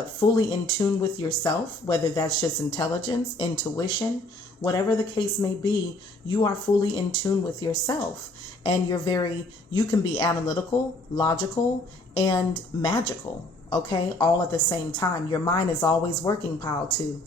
fully in tune with yourself, whether that's just intelligence, intuition, whatever the case may be, you are fully in tune with yourself. And you can be analytical, logical, and magical, okay? All at the same time. Your mind is always working, pile 2.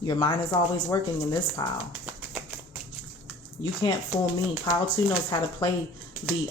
Your mind is always working in this pile. You can't fool me. Pile 2 knows how to play the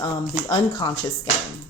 unconscious game.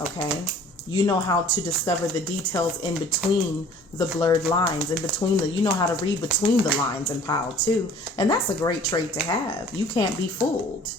Okay? You know how to discover the details in between the blurred lines, you know how to read between the lines in pile 2. And that's a great trait to have. You can't be fooled.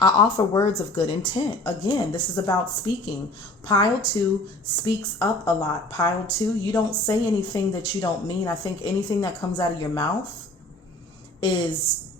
I offer words of good intent. Again, this is about speaking. Pile 2 speaks up a lot. Pile 2, you don't say anything that you don't mean. I think anything that comes out of your mouth is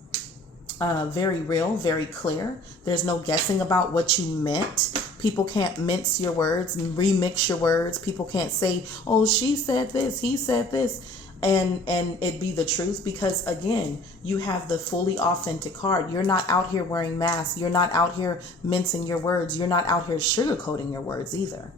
very real, very clear. There's no guessing about what you meant. People can't mince your words and remix your words. People can't say, oh, she said this, he said this. and it be the truth, because again, you have the fully authentic card. You're not out here wearing masks. You're not out here mincing your words. You're not out here sugarcoating your words either.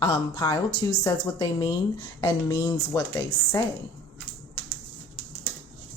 Pile 2 says what they mean and means what they say.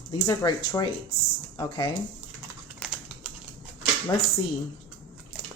These are great traits, okay? Let's see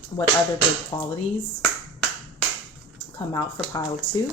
what other good qualities come out for pile 2.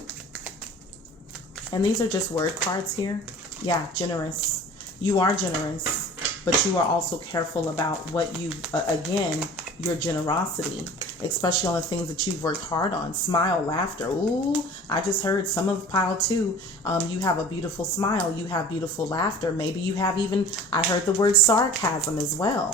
And these are just word cards here. Yeah, generous. You are generous, but you are also careful about what you, again, your generosity, especially on the things that you've worked hard on. Smile, laughter. Ooh, I just heard some of pile 2. You have a beautiful smile. You have beautiful laughter. Maybe you have even, I heard the word sarcasm as well.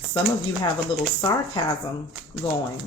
Some of you have a little sarcasm going,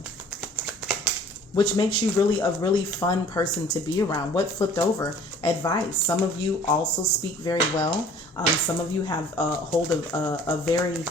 which makes you really a really fun person to be around. What flipped over? Advice. Some of you also speak very well. Some of you have a hold of a very,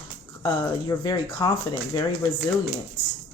you're very confident, very resilient.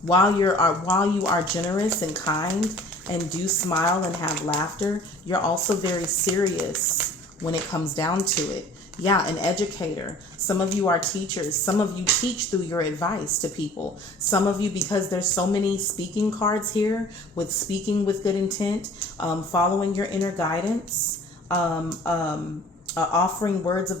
While you are generous and kind and do smile and have laughter, you're also very serious when it comes down to it. Yeah, an educator. Some of you are teachers. Some of you teach through your advice to people. Some of you, because there's so many speaking cards here with speaking with good intent, following your inner guidance, offering words of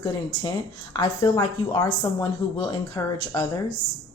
good intent. I feel like you are someone who will encourage others.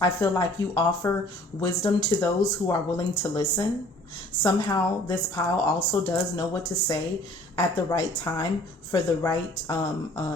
I feel like you offer wisdom to those who are willing to listen. Somehow this pile also does know what to say at the right time for the right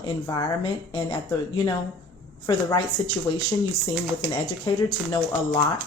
environment and at the, you know, for the right situation. You seem with an educator to know a lot,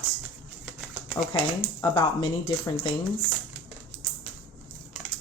okay, about many different things.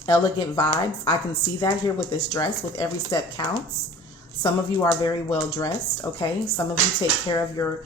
Elegant vibes. I can see that here with this dress, with every step counts. Some of you are very well dressed, okay? Some of you take care of your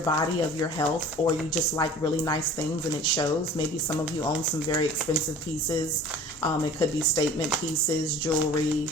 body, of your health, or you just like really nice things and it shows. Maybe some of you own some very expensive pieces. It could be statement pieces, jewelry.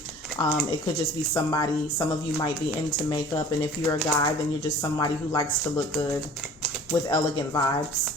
It could just be somebody, some of you might be into makeup, and if you're a guy, then you're just somebody who likes to look good with elegant vibes.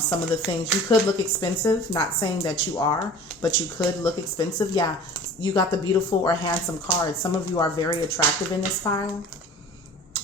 Some of the things, you could look expensive, not saying that you are, but you could look expensive. Yeah, you got the beautiful or handsome cards. Some of you are very attractive in this pile.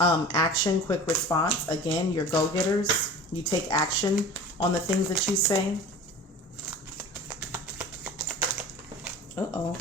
Action, quick response. Again, you're go-getters. You take action on the things that you say. Uh-oh.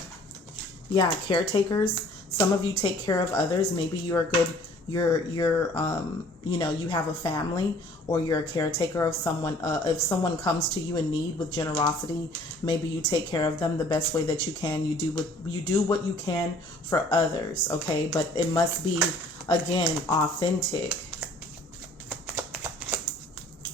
Yeah, caretakers. Some of you take care of others. Maybe you're a good, you know, you have a family, or you're a caretaker of someone. If someone comes to you in need with generosity, maybe you take care of them the best way that you can. You do what you can for others, okay? But it must be, again, authentic.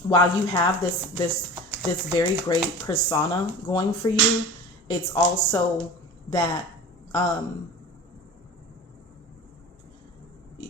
While you have this very great persona going for you, it's also that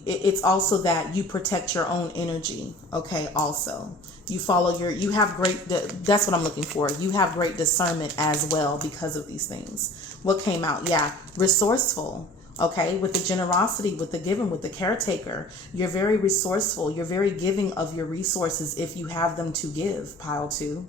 it's also that you protect your own energy, okay? Also, you follow you have great, that's what I'm looking for. You have great discernment as well because of these things. What came out? Yeah, resourceful, okay? With the generosity, with the giving, with the caretaker, you're very resourceful. You're very giving of your resources if you have them to give, pile 2,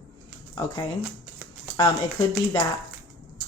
okay? It could be that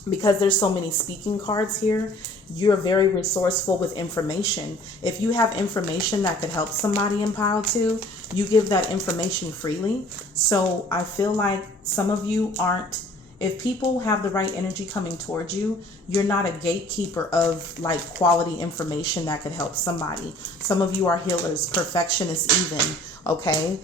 because there's so many speaking cards here, you're very resourceful with information. If you have information that could help somebody in pile 2, you give that information freely. So I feel like some of you aren't, if people have the right energy coming towards you, you're not a gatekeeper of like quality information that could help somebody. Some of you are healers, perfectionists even, okay?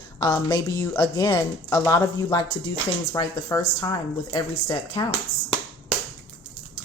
Maybe you, again, a lot of you like to do things right the first time. With every step counts.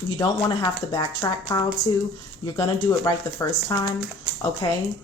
You don't want to have to backtrack, pile 2. You're going to do it right the first time, okay?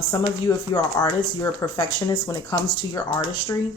Some of you, if you're an artist, you're a perfectionist when it comes to your artistry.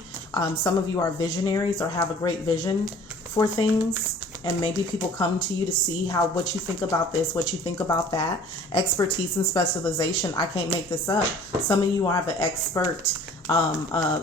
Some of you are visionaries or have a great vision for things. And maybe people come to you to see what you think about this, what you think about that. Expertise and specialization. I can't make this up. Some of you have an expert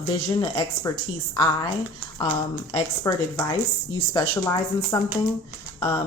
vision, an expertise eye, expert advice. You specialize in something.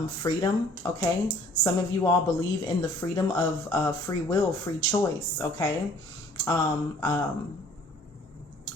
Freedom, okay? Some of you all believe in the freedom of free will, free choice, okay?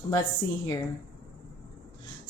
Let's see here.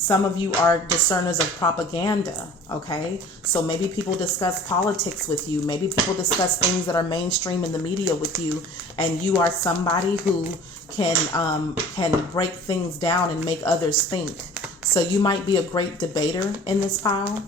Some of you are discerners of propaganda, okay? So maybe people discuss politics with you. Maybe people discuss things that are mainstream in the media with you, and you are somebody who can break things down and make others think. So you might be a great debater in this pile.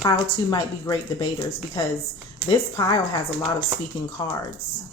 Pile 2 might be great debaters, because this pile has a lot of speaking cards.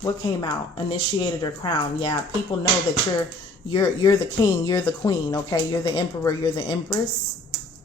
What came out? Initiated or crown. Yeah, people know that you're the king, you're the queen, okay? You're the emperor, you're the empress.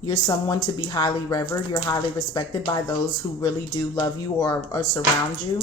You're someone to be highly revered. You're highly respected by those who really do love you or surround you.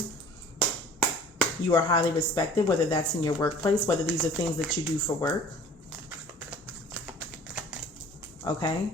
You are highly respected, whether that's in your workplace, whether these are things that you do for work. Okay?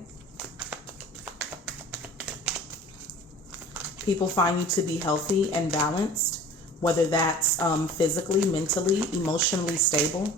People find you to be healthy and balanced, whether that's physically, mentally, emotionally stable.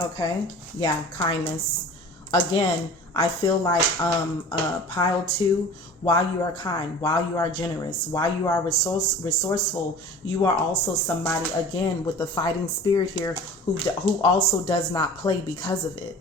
Okay, yeah, kindness. Again, I feel like pile 2, while you are kind, while you are generous, while you are resourceful, you are also somebody, again, with the fighting spirit here, who also does not play because of it.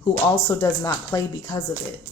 Who also does not play because of it.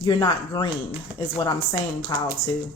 You're not green, is what I'm saying, pile 2.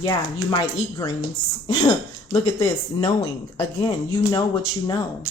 Yeah, you might eat greens. Look at this, knowing. Again, you know what you know.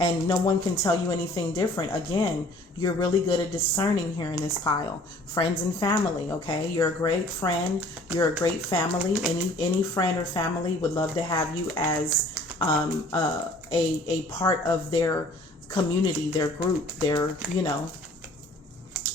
And no one can tell you anything different. Again, you're really good at discerning here in this pile. Friends and family, okay? You're a great friend. You're a great family. Any friend or family would love to have you as a part of their community, their group, their, you know,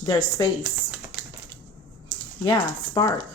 their space. Yeah, spark.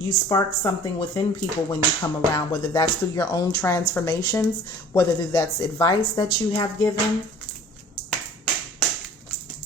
You spark something within people when you come around, whether that's through your own transformations, whether that's advice that you have given.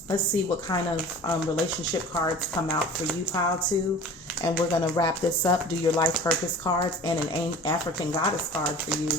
Let's see what kind of relationship cards come out for you, pile 2. And we're going to wrap this up. Do your life purpose cards and an African goddess card for you,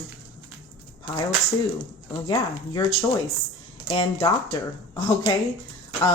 pile 2. Well, yeah, your choice. And doctor, okay?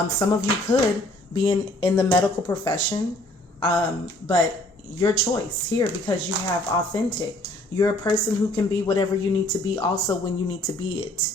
Some of you could be in the medical profession, but your choice here, because you have authentic. You're a person who can be whatever you need to be, also when you need to be it,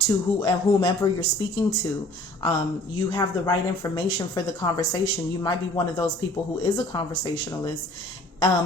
to whomever you're speaking to. You have the right information for the conversation. You might be one of those people who is a conversationalist,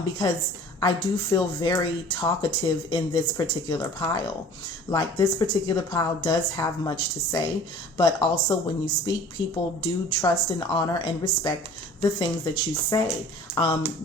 because I do feel very talkative in this particular pile. Like, this particular pile does have much to say, but also when you speak, people do trust and honor and respect the things that you say.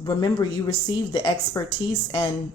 Remember, you received the expertise and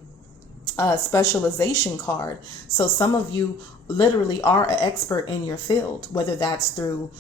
specialization card. So some of you literally are an expert in your field, whether that's through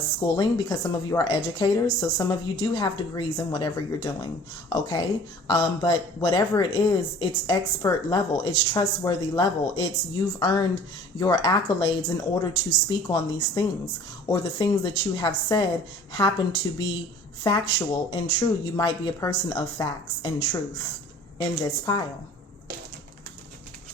schooling, because some of you are educators. So some of you do have degrees in whatever you're doing. Okay. But whatever it is, it's expert level. It's trustworthy level. It's you've earned your accolades in order to speak on these things, or the things that you have said happen to be factual and true. You might be a person of facts and truth in this pile.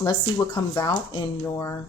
Let's see what comes out in your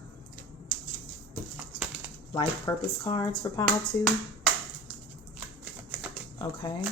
life purpose cards for pile 2. Okay.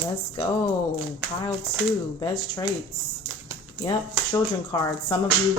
Let's go. Pile 2, best traits. Yep, children cards. Some of you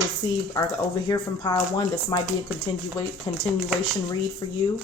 are over here from pile 1. This might be a continuation read for you.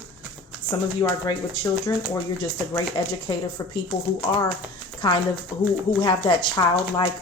Some of you are great with children, or you're just a great educator for people who are kind of, who have that childlike,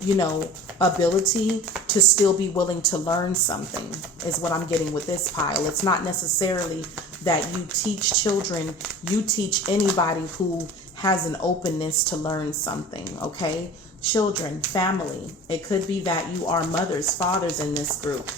you know, ability to still be willing to learn something, is what I'm getting with this pile. It's not necessarily that you teach children, you teach anybody who has an openness to learn something, okay? Children, family. It could be that you are mothers, fathers in this group,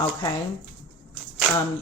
okay?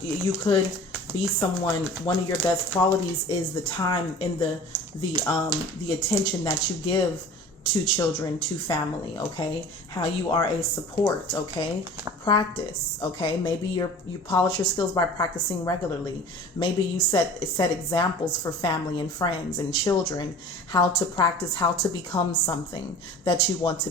You could be someone, one of your best qualities is the time and the attention that you give to children, to family, okay? How you are a support, okay? Practice, okay? Maybe you polish your skills by practicing regularly. Maybe you set examples for family and friends and children, how to practice, how to become something that you want to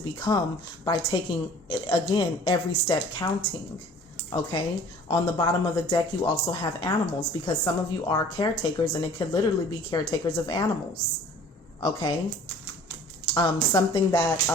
become by taking, again, every step counting, okay? On the bottom of the deck, you also have animals, because some of you are caretakers, and it could literally be caretakers of animals. Okay. Something that,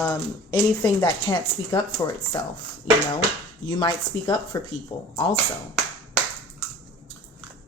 anything that can't speak up for itself, you know, you might speak up for people also.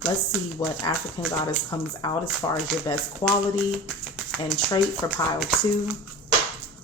Let's see what African goddess comes out as far as your best quality and trait for pile 2,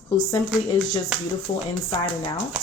who simply is just beautiful inside and out.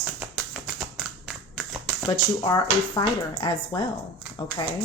But you are a fighter as well, okay?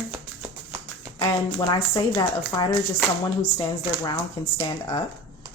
And when I say that, a fighter is just someone who stands their ground, can stand up,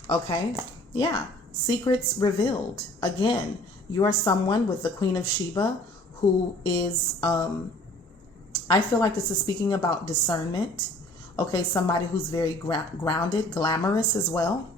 okay? Yeah, secrets revealed. Again, you are someone with the Queen of Sheba who is, I feel like this is speaking about discernment, okay? Somebody who's very grounded, glamorous as well,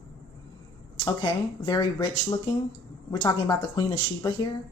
okay? Very rich looking. We're talking about the Queen of Sheba here.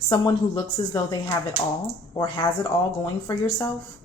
Someone who looks as though they have it all or has it all going for yourself,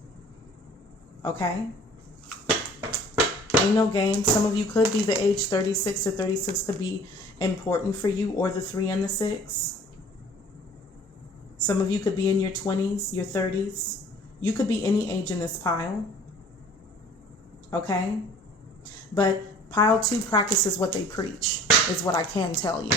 okay? Ain't no game. Some of you could be the age 36 or 36 could be important for you, or the 3 and the 6. Some of you could be in your 20s, your 30s. You could be any age in this pile. Okay? But pile 2 practices what they preach, is what I can tell you.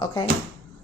Okay?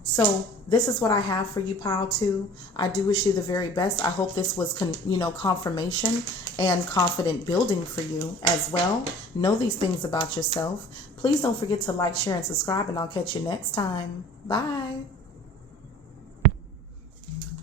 So this is what I have for you, pile 2. I do wish you the very best. I hope this was, confirmation and confident building for you as well. Know these things about yourself. Please don't forget to like, share, and subscribe, and I'll catch you next time. Bye.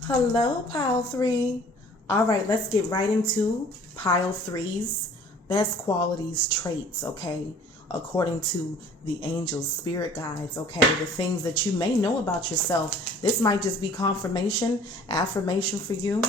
Hello, pile 3. All right, let's get right into pile 3's best qualities, traits, okay? According to the angels, spirit guides, okay? The things that you may know about yourself. This might just be confirmation, affirmation for you,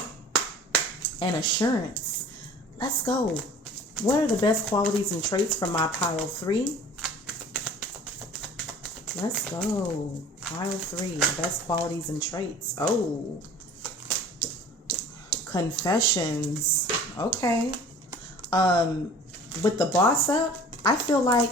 and assurance. Let's go. What are the best qualities and traits for my pile 3? Let's go. Pile 3, best qualities and traits. Oh, confessions. Okay. With the boss up, I feel like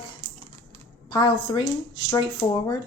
pile 3, straightforward.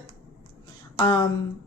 I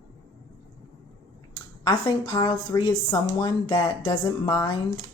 think pile 3 is someone that doesn't mind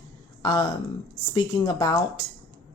speaking about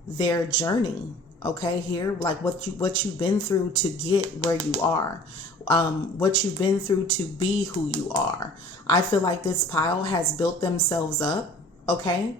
their journey. Okay, here, like what you've been through to get where you are, what you've been through to be who you are. I feel like this pile has built themselves up. Okay,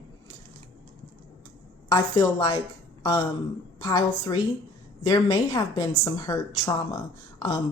I feel like pile 3, there may have been some hurt, trauma,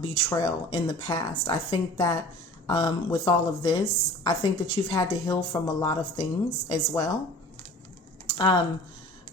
betrayal in the past. I think that with all of this, I think that you've had to heal from a lot of things as well.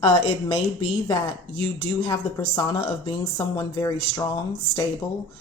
It may be that you do have the persona of being someone very strong, stable,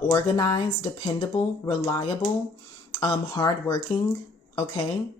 organized, dependable, reliable, hardworking, okay?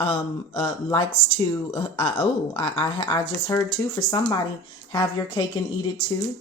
Likes to, I just heard too, for somebody, have your cake and eat it too.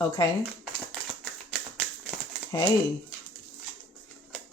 Okay. Hey,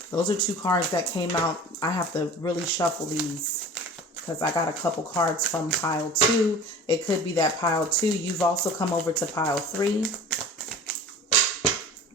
those are 2 cards that came out. I have to really shuffle these because I got a couple cards from pile 2. It could be that pile 2, you've also come over to pile 3.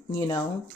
You know,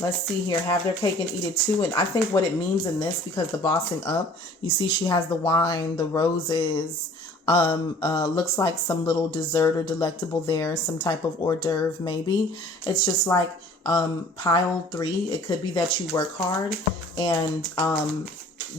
let's see here. Have their cake and eat it too. And I think what it means in this, because the bossing up, you see she has the wine, the roses, looks like some little dessert or delectable there, some type of hors d'oeuvre maybe. It's just like pile 3. It could be that you work hard and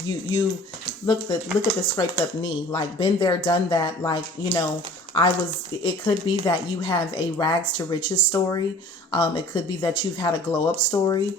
you look at the scraped up knee, like been there, done that. Like, you know, it could be that you have a rags to riches story. It could be that you've had a glow up story.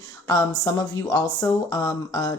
Some of you also,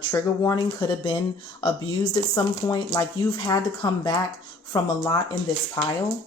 trigger warning, could have been abused at some point. Like you've had to come back from a lot in this pile.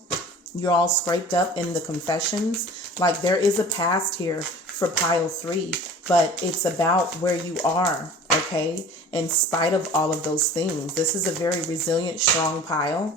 You're all scraped up in the confessions. Like there is a past here for pile 3, but it's about where you are, okay? In spite of all of those things, this is a very resilient, strong pile.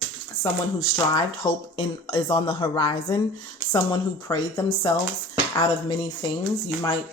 Someone who strived, hope is on the horizon. Someone who prayed themselves out of many things. You might,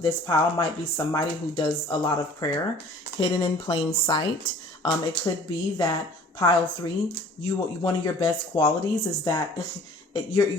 this pile might be somebody who does a lot of prayer, hidden in plain sight. It could be that pile 3, one of your best qualities is that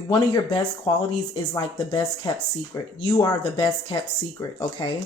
one of your best qualities is like the best kept secret. You are the best kept secret. Okay.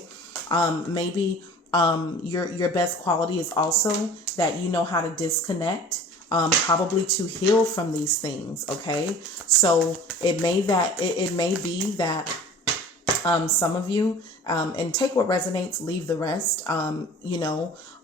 Maybe, your best quality is also that you know how to disconnect. probably to heal from these things. Okay, so it may be that some of you, and take what resonates, leave the rest.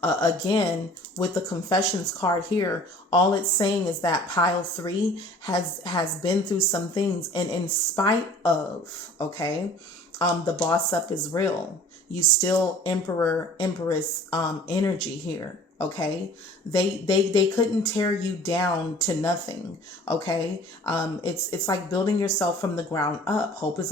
Again, with the confessions card here, all it's saying is that pile 3 has been through some things, and in spite of, okay, the boss up is real. You still empress energy here. Okay, they couldn't tear you down to nothing. Okay, it's like building yourself from the ground up. Hope is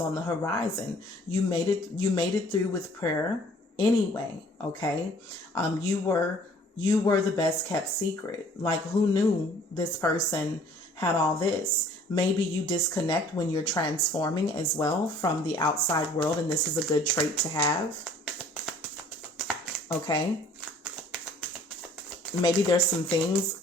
on the horizon. You made it through with prayer anyway. Okay, you were the best kept secret. Like, who knew this person had all this? Maybe you disconnect when you're transforming as well from the outside world, and this is a good trait to have. Okay. Maybe there's some things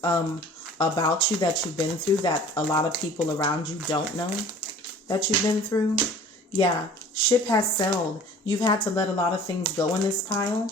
about you that you've been through that a lot of people around you don't know that you've been through. Yeah, ship has sailed. You've had to let a lot of things go in this pile.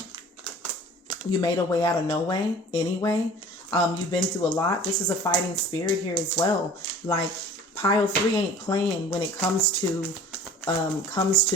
You made a way out of no way anyway. You've been through a lot. This is a fighting spirit here as well. Like, pile 3 ain't playing when it comes to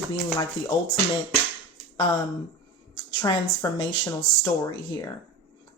being like the ultimate transformational story here.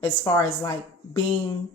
As far as like being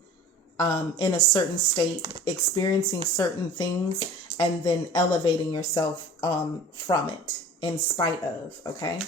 in a certain state, experiencing certain things, and then elevating yourself from it in spite of, okay?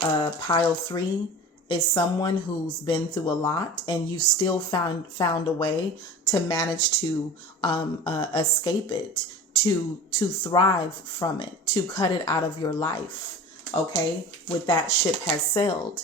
Pile 3 is someone who's been through a lot, and you still found a way to manage to escape it, to thrive from it, to cut it out of your life. Okay, with that ship has sailed.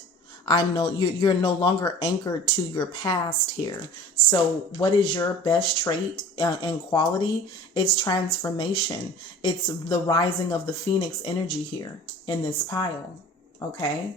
You're no longer anchored to your past here. So what is your best trait and quality? It's transformation. It's the rising of the phoenix energy here in this pile. Okay,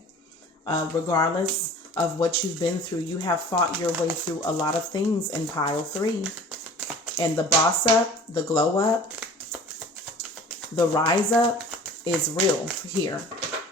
regardless of what you've been through, you have fought your way through a lot of things in pile 3. And the boss up, the glow up, the rise up is real here,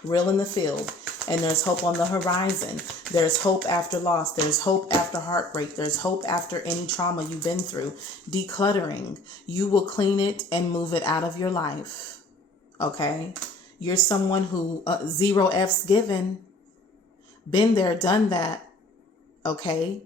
real in the field. And there's hope on the horizon. There's hope after loss. There's hope after heartbreak. There's hope after any trauma you've been through. Decluttering. You will clean it and move it out of your life. Okay? You're someone who, 0 F's given. Been there, done that. Okay?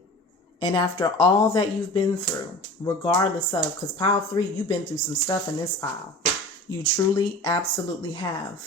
And after all that you've been through, regardless of, because pile 3, you've been through some stuff in this pile. You truly, absolutely have.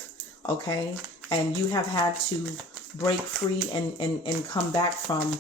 Okay? And you have had to break free and come back from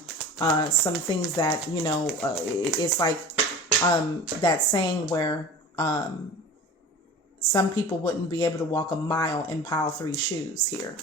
some things that, it's like that saying where some people wouldn't be able to walk a mile in pile 3 shoes here.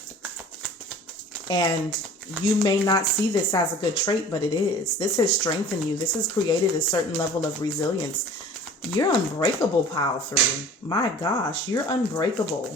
And you may not see this as a good trait, but it is. This has strengthened you. This has created a certain level of resilience. You're unbreakable, pile 3. My gosh, you're unbreakable.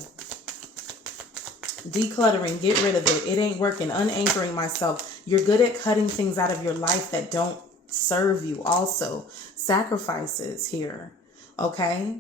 Decluttering, get rid of it. It ain't working. Unanchoring myself. You're good at cutting things out of your life that don't serve you. Also, sacrifices here. Okay?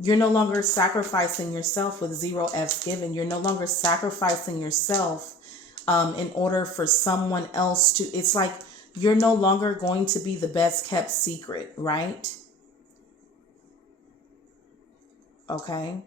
You're no longer sacrificing yourself with 0 F's given. You're no longer sacrificing yourself in order for someone else to. It's like you're no longer going to be the best kept secret, right? Okay?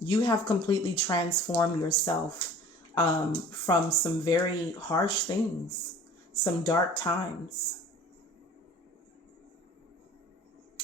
You have completely transformed yourself from some very harsh things, some dark times.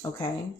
Okay?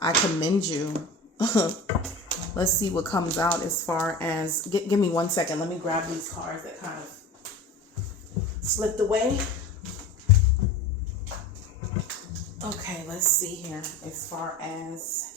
I commend you. Let's see what comes out as far as... Give me 1 second. Let me grab these cards that kind of slipped away. Okay, let's see here as far as...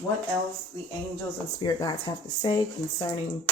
what else the angels and spirit guides have to say concerning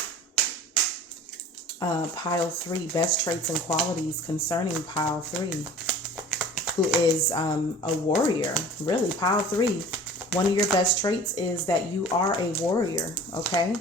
pile 3, best traits and qualities concerning pile 3, who is a warrior. Really, pile 3, one of your best traits is that you are a warrior. Okay,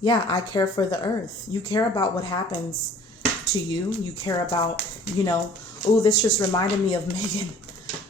yeah, I care for the earth. You care about what happens to you. You care about, oh, this just reminded me of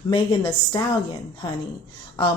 Megan the Stallion, honey.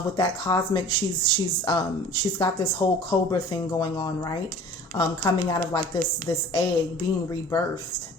With that cosmic, she's got this whole cobra thing going on, right? coming out of like this egg being rebirthed.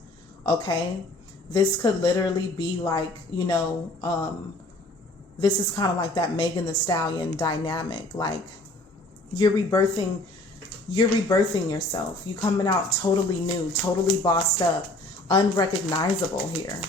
Okay, this could literally be like, you know, this is kind of like that Megan Thee Stallion dynamic. Like you're rebirthing yourself. You coming out totally new, totally bossed up, unrecognizable here.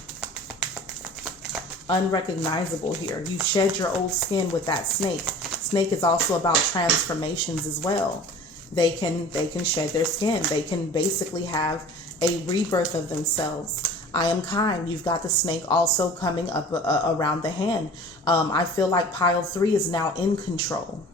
Unrecognizable here. You shed your old skin with that snake. Snake is also about transformations as well. They can shed their skin. They can basically have a rebirth of themselves. I am kind. You've got the snake also coming up around the hand. I feel like pile 3 is now in control.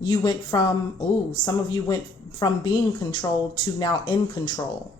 You went from, some of you went from being controlled to now in control.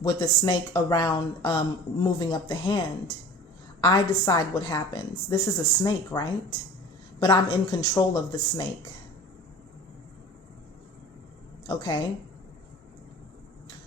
With the snake around, moving up the hand. I decide what happens. This is a snake, right? But I'm in control of the snake. Okay?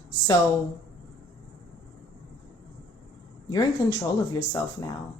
So, you're in control of yourself now.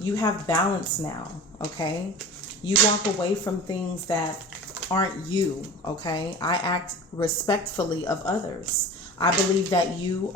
You have balance now, okay? You walk away from things that aren't you, okay? I act respectfully of others. I believe that you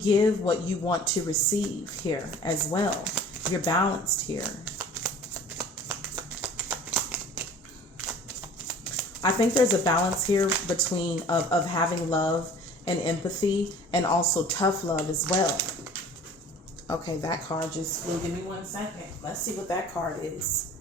give what you want to receive here as well. You're balanced here. I think there's a balance here between of having love and empathy, and also tough love as well. Okay, that card just flew. Give me 1 second. Let's see what that card is.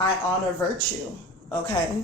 I honor virtue. Okay.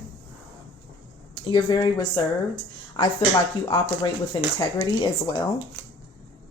You're very reserved. I feel like you operate with integrity as well.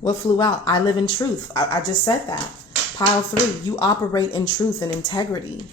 What flew out? I live in truth. I just said that. Pile 3, you operate in truth and integrity.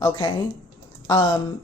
Okay. A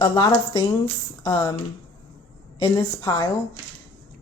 lot of things in this pile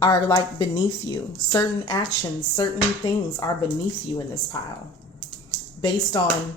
are like beneath you. Certain actions, certain things are beneath you in this pile. Based on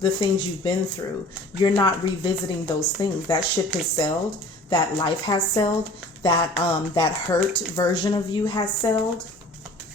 the things you've been through. You're not revisiting those things. That ship has sailed. That life has sailed. That hurt version of you has sailed.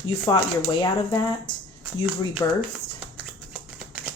You fought your way out of that. You've rebirthed.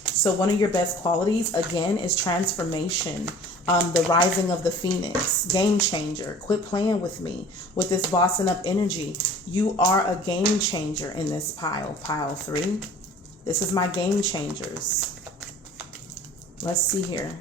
So one of your best qualities, again, is transformation. The rising of the phoenix. Game changer. Quit playing with me. With this bossing up energy. You are a game changer in this pile. Pile 3. This is my game changers. Let's see here.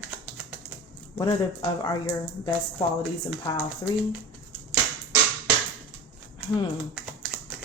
What other are your best qualities in pile 3?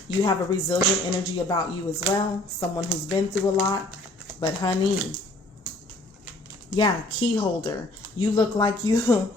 You have a resilient energy about you as well. Someone who's been through a lot. But honey, yeah, key holder. You look like you,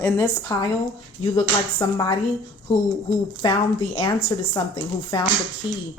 in this pile, you look like somebody who found the answer to something, who found the key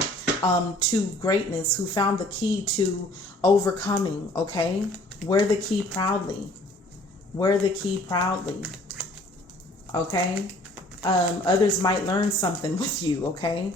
to greatness, who found the key to overcoming, okay? Wear the key proudly. Wear the key proudly. Okay? Others might learn something with you, okay?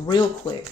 Real quick.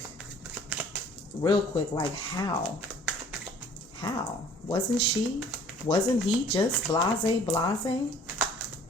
Real quick, like how? How? Wasn't he just blase?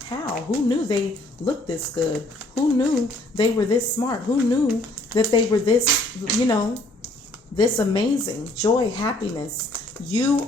How? Who knew they looked this good? Who knew they were this smart? Who knew that they were this, this amazing? Joy, happiness. You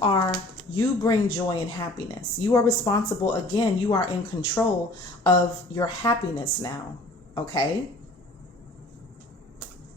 bring joy and happiness. You are responsible. Again, you are in control of your happiness now. Okay?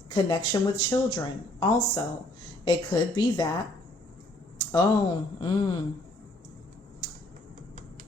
Connection with children. Also, it could be that.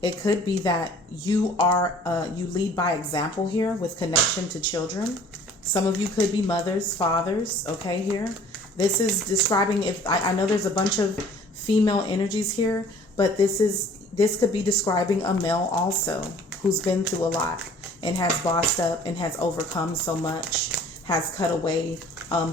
It could be that you lead by example here with connection to children. Some of you could be mothers, fathers. Okay, here. This is describing, if I know there's a bunch of female energies here, but this could be describing a male also who's been through a lot and has bossed up and has overcome so much, has cut away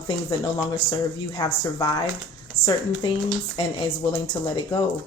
things that no longer serve you, have survived certain things and is willing to let it go.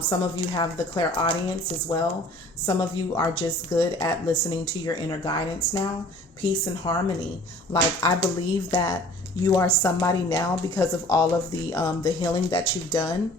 Some of you have the clairaudience as well. Some of you are just good at listening to your inner guidance now. Peace and harmony. Like, I believe that you are somebody now because of all of the healing that you've done.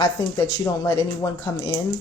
I think that you don't let anyone come in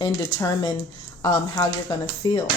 and determine how you're going to feel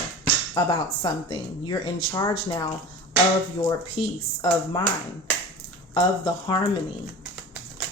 about something. You're in charge now of your peace of mind, of the harmony.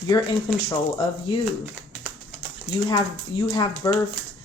You're in control of you. You have birthed,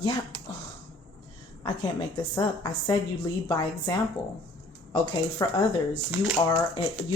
yeah, I can't make this up. I said you lead by example. Okay, for others, you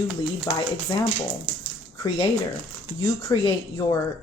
lead by example. Creator, you create your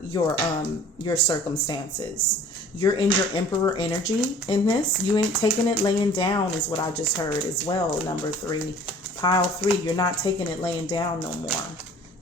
circumstances. You're in your emperor energy in this. You ain't taking it laying down is what I just heard as well. Number 3, pile 3, you're not taking it laying down no more.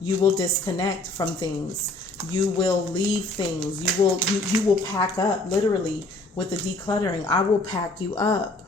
You will disconnect from things. You will leave things. You will pack up, literally, with the decluttering. I will pack you up.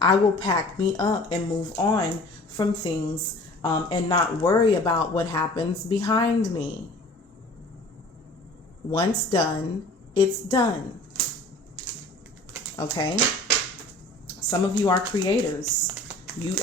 I will pack me up and move on from things and not worry about what happens behind me. Once done, it's done. Okay? Some of you are creators. You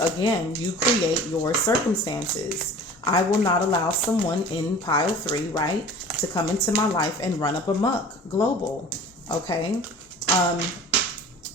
create your circumstances. I will not allow someone in pile 3, right, to come into my life and run up amok. Global, okay?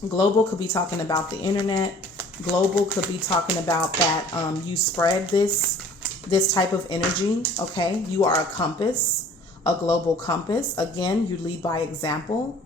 Global could be talking about the internet. Global could be talking about that you spread this type of energy, okay? You are a compass, a global compass. Again, you lead by example.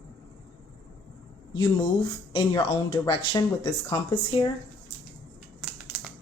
You move in your own direction with this compass here.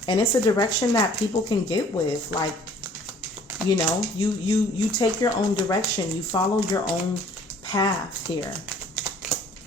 And it's a direction that people can get with. Like, you know, you take your own direction. You follow your own path here.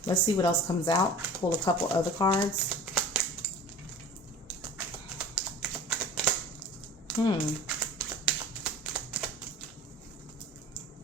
Let's see what else comes out. Pull a couple other cards.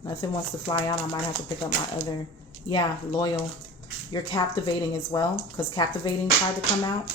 Nothing wants to fly out. I might have to pick up my other. Yeah, loyal. You're captivating as well, because captivating tried to come out.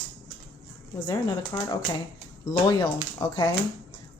Was there another card? Okay. Loyal, okay?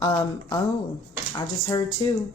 Oh, I just heard too.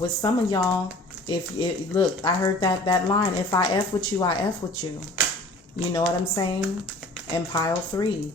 With some of y'all, look, I heard that line, if I F with you, I F with you. You know what I'm saying? And pile 3.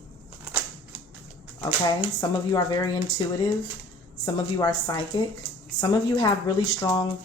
Okay? Some of you are very intuitive. Some of you are psychic. Some of you have really strong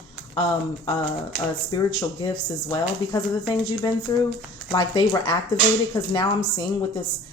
spiritual gifts as well because of the things you've been through. Like they were activated, because now I'm seeing with this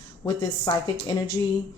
psychic energy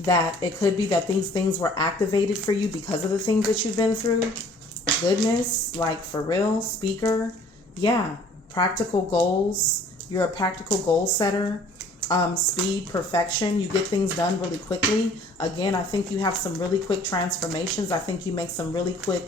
that it could be that these things were activated for you because of the things that you've been through. Goodness, like for real, speaker. Yeah, practical goals. You're a practical goal setter. Speed, perfection. You get things done really quickly. Again, I think you have some really quick transformations. I think you make some really quick,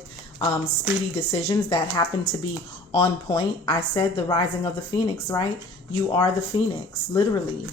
speedy decisions that happen to be on point. I said the rising of the phoenix, right? You are the phoenix, literally.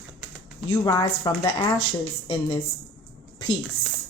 You rise from the ashes in this piece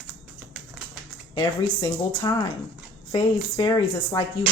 every single time. Fairies, it's like you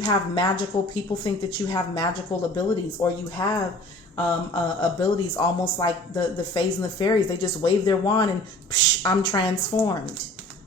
have magical, people think that you have magical abilities, or you have abilities almost like the fays and the fairies. They just wave their wand and psh, I'm transformed.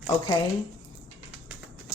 Okay?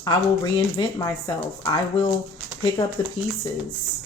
I will reinvent myself. I will pick up the pieces.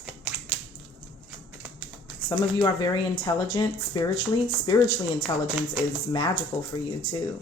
Some of you are very intelligent spiritually. Spiritually, intelligence is magical for you too,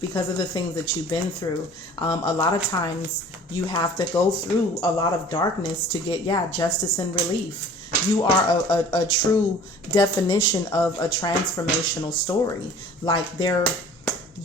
because of the things that you've been through. A lot of times you have to go through a lot of darkness to get, justice and relief. You are a true definition of a transformational story. Like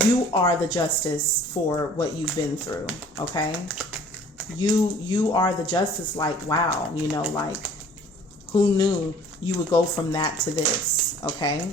you are the justice for what you've been through. Okay. You are the justice. Like, wow, you know, like who knew you would go from that to this? Okay.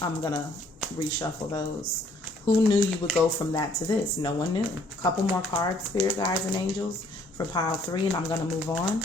I'm gonna reshuffle those. Who knew you would go from that to this? No one knew. Couple more cards, spirit guides and angels for pile 3, and I'm gonna move on.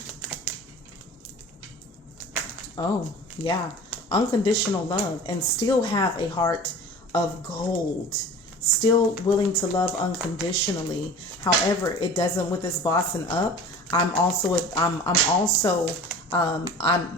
Oh, yeah. Unconditional love, and still have a heart of gold. Still willing to love unconditionally. However, it doesn't with this bossing up.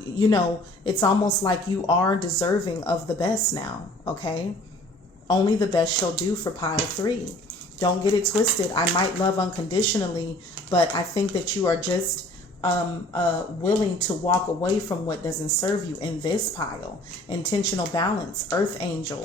You know, it's almost like you are deserving of the best now. Okay. Only the best shall do for pile 3. Don't get it twisted. I might love unconditionally, but I think that you are just willing to walk away from what doesn't serve you in this pile. Intentional balance. Earth angel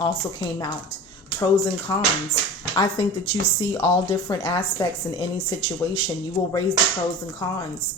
also came out. Pros and cons. I think that you see all different aspects in any situation. You will raise the pros and cons.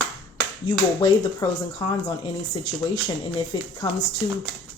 You will weigh the pros and cons on any situation. And if it comes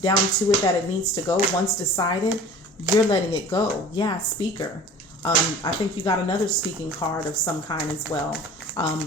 down to it that it needs to go, once decided, you're letting it go. Yeah, speaker. I think you got another speaking card of some kind as well.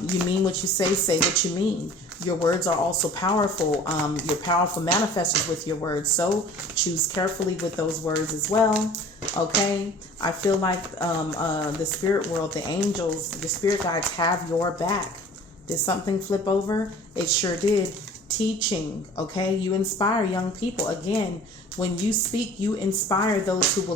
You mean what you say what you mean. Your words are also powerful. You're powerful manifestors with your words. So choose carefully with those words as well. Okay. I feel like the spirit world, the angels, the spirit guides have your back. Did something flip over? It sure did. Teaching. Okay. You inspire young people. Again, when you speak, you inspire those who will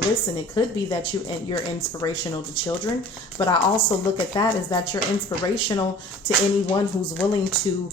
listen. It could be that you're inspirational to children, but I also look at that as that you're inspirational to anyone who's willing to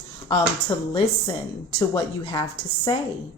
listen to what you have to say.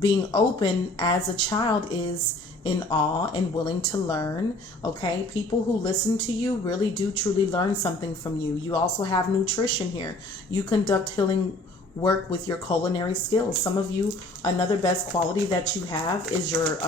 Being open as a child is in awe and willing to learn. Okay, people who listen to you really do truly learn something from you. You also have nutrition here. You conduct healing work with your culinary skills. Some of you, another best quality that you have is your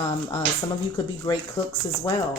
some of you could be great cooks as well.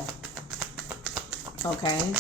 Okay,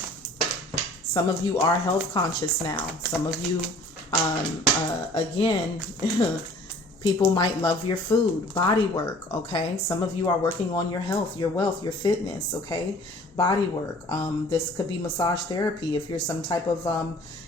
some of you are health conscious now. Some of you again people might love your food. Body work. Okay, some of you are working on your health, your wealth, your fitness. Okay, body work. This could be massage therapy if you're some type of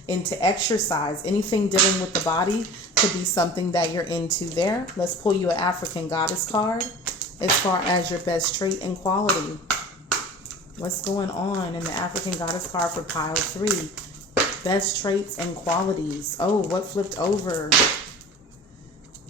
into exercise. Anything dealing with the body could be something that you're into there. Let's pull you an African goddess card as far as your best trait and quality. What's going on in the African goddess card for pile 3? Best traits and qualities. Oh, what flipped over?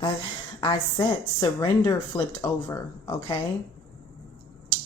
I said surrender flipped over. Okay.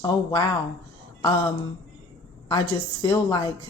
Oh, wow. I just feel like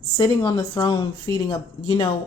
sitting on the throne, feeding up,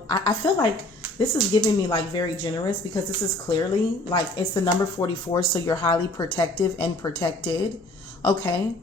I feel like this is giving me like very generous, because this is clearly like it's the number 44. So you're highly protective and protected. Okay.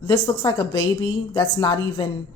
This looks like a baby that's not even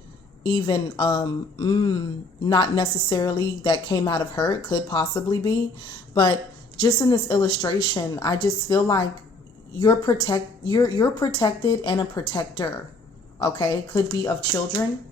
not necessarily that came out of her. It could possibly be, but just in this illustration, I just feel like you're protected and a protector. Okay, could be of children.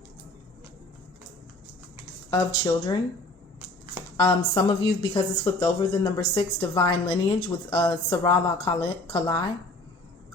Some of you, because it's flipped over, the number 6, divine lineage with Sarala Kalai,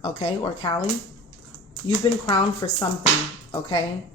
okay, or Kali. You've been crowned for something, okay?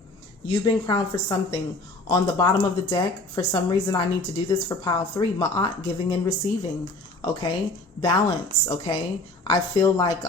You've been crowned for something. On the bottom of the deck, for some reason, I need to do this for pile 3, Ma'at, giving and receiving, okay? Balance, okay? I feel like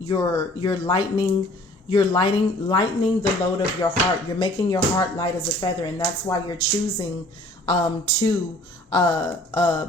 you're lightening the load of your heart. You're making your heart light as a feather, and that's why you're choosing to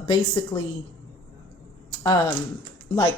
basically like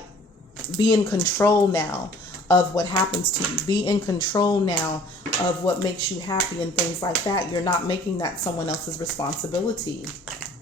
be in control now of what happens to you. Be in control now of what makes you happy and things like that. You're not making that someone else's responsibility,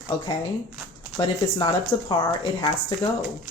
okay? But if it's not up to par, it has to go,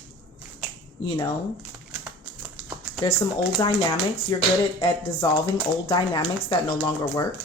There's some old dynamics. You're good at dissolving old dynamics that no longer work.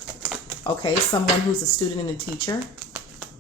Okay, someone who's a student and a teacher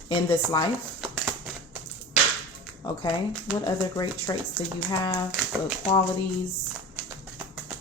in this life. Okay, what other great traits do you have? Good qualities.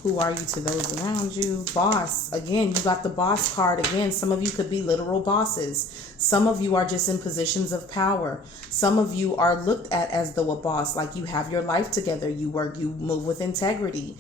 Who are you to those around you? Boss. Again, you got the boss card. Again, some of you could be literal bosses. Some of you are just in positions of power. Some of you are looked at as though a boss, like you have your life together. You work, you move with integrity.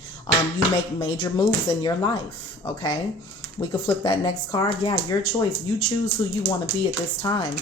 You make major moves in your life. Okay. We could flip that next card. Yeah, your choice. You choose who you want to be at this time.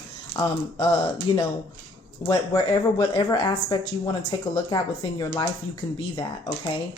Whatever aspect you want to take a look at within your life, you can be that. Okay.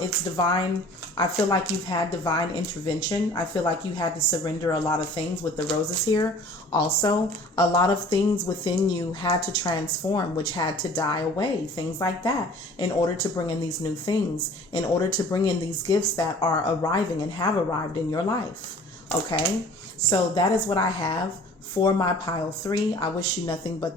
It's divine. I feel like you've had divine intervention. I feel like you had to surrender a lot of things with the roses here. Also, a lot of things within you had to transform, which had to die away, things like that, in order to bring in these new things, in order to bring in these gifts that are arriving and have arrived in your life. Okay. So that is what I have for my pile 3. I wish you nothing but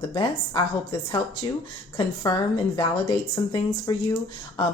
the best. I hope this helped you confirm and validate some things for you.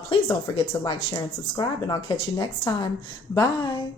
Please don't forget to like, share, and subscribe, and I'll catch you next time. Bye.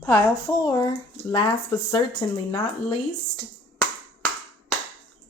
Pile 4, last but certainly not least,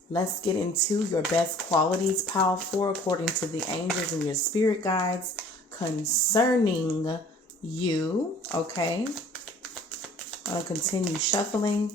let's get into your best qualities, pile 4, according to the angels and your spirit guides concerning you. Okay. I'll continue shuffling.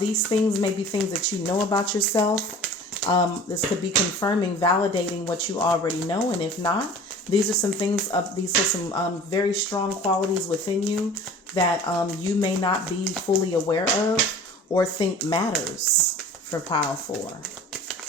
These things may be things that you know about yourself, This could be confirming, validating what you already know. And if not, these are some things, these are some very strong qualities within you that you may not be fully aware of or think matters for pile 4.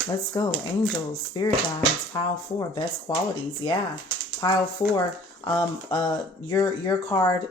Let's go. Angels, spirit guides, pile 4, best qualities. Yeah. Pile 4, your card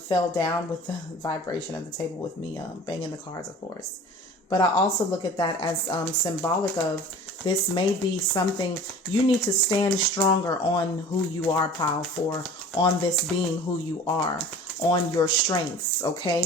fell down with the vibration of the table with me banging the cards, of course. But I also look at that as symbolic of this may be something you need to stand stronger on who you are, pile 4, on this being who you are, on your strengths, okay?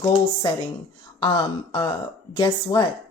Goal setting. Guess what?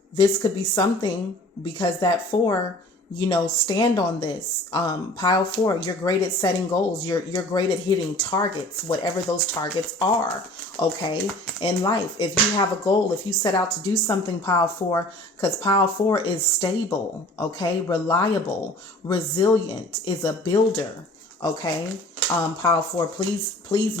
This could be something because that 4, you know, stand on this. Pile 4, you're great at setting goals. You're great at hitting targets, whatever those targets are, okay, in life. If you have a goal, if you set out to do something, pile 4, because pile 4 is stable, okay, reliable, resilient, is a builder, okay. Pile 4, please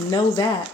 know that.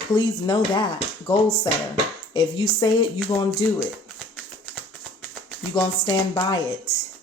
Please know that. Goal setter. If you say it, you're going to do it. You're going to stand by it.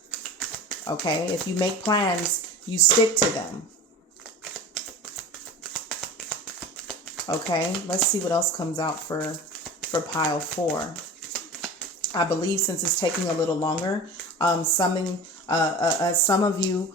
Okay, if you make plans, you stick to them. Okay, let's see what else comes out for pile 4. I believe since it's taking a little longer, some of you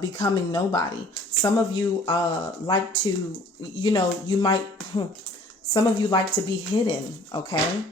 becoming nobody. Some of you like to, you know, you might, some of you like to be hidden. Okay,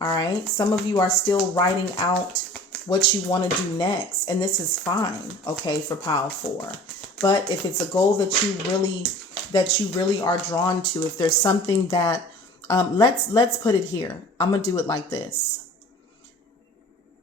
all right. Some of you are still writing out what you want to do next, and this is fine, okay, for pile 4. But if it's a goal that you really are drawn to, if there's something that let's put it here. I'm gonna do it like this.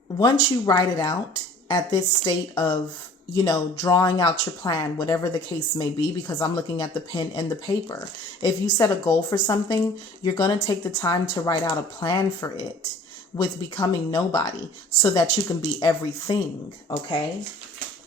Once you write it out at this state of, you know, drawing out your plan, whatever the case may be, because I'm looking at the pen and the paper. If you set a goal for something, you're going to take the time to write out a plan for it with becoming nobody so that you can be everything. Okay.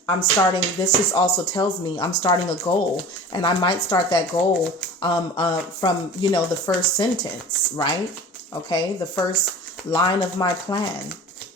This just also tells me I'm starting a goal, and I might start that goal from, you know, the first sentence, right? Okay. The first line of my plan,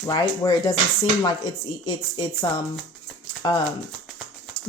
right? Where it doesn't seem like it's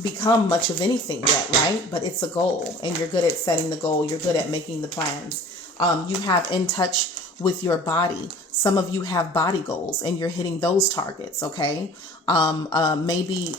become much of anything yet, right? But it's a goal, and you're good at setting the goal. You're good at making the plans. You have in touch with your body. Some of you have body goals and you're hitting those targets. Okay. Maybe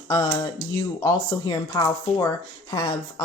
you also here in pile 4 have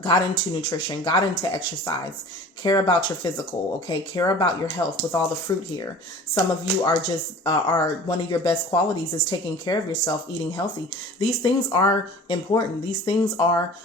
got into nutrition, got into exercise, care about your physical, okay, care about your health with all the fruit here. Some of you are just are one of your best qualities is taking care of yourself, eating healthy. These things are important. These things are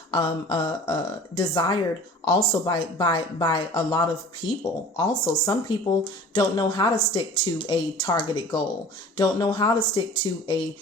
desired also by a lot of people. Also, some people don't know how to stick to a targeted goal, don't know how to stick to a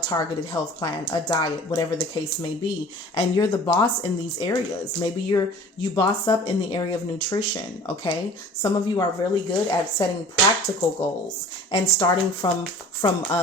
targeted health plan, a diet, whatever the case may be. And you're the boss in these areas. Maybe you boss up in the area of nutrition. Okay. Some of you are really good at setting practical goals and starting from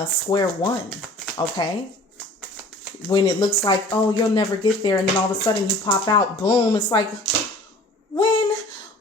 square one. Okay. When it looks like, oh, you'll never get there. And then all of a sudden you pop out, boom. It's like, when,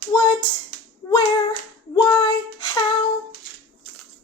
what, where, why, how,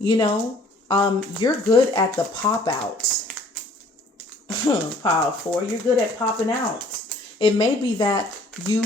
you know, you're good at the pop out. Pile 4, you're good at popping out. It may be that you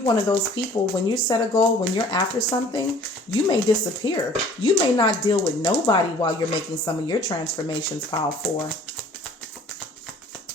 one of those people, when you set a goal, when you're after something, you may disappear. You may not deal with nobody while you're making some of your transformations, pile 4.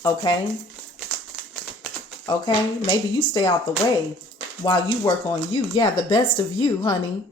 Okay. Okay. Maybe you stay out the way while you work on you. Yeah, the best of you, honey.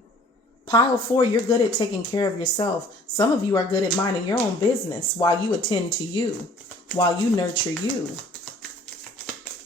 Pile 4, you're good at taking care of yourself. Some of you are good at minding your own business while you attend to you, while you nurture you,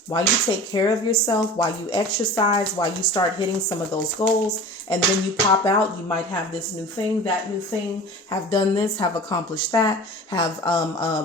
while you take care of yourself, while you exercise, while you start hitting some of those goals. And then you pop out, you might have this new thing, that new thing, have done this, have accomplished that, have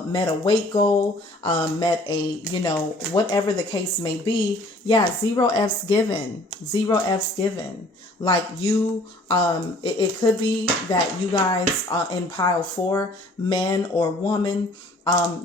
met a weight goal, met a, you know, whatever the case may be. Yeah, 0 F's given. 0 F's given. Like you, it could be that you guys in pile 4, man or woman,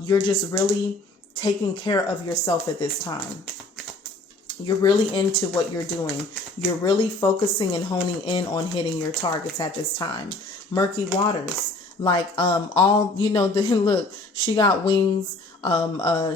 you're just really taking care of yourself at this time. You're really into what you're doing. You're really focusing and honing in on hitting your targets at this time. Murky waters. Like all the look, she got wings.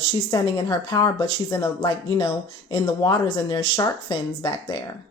She's standing in her power, but she's in in the waters, and there's shark fins back there.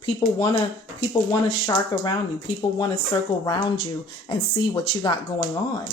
People wanna shark around you. People wanna circle around you and see what you got going on,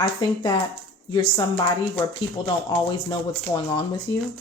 I think that you're somebody where people don't always know what's going on with you.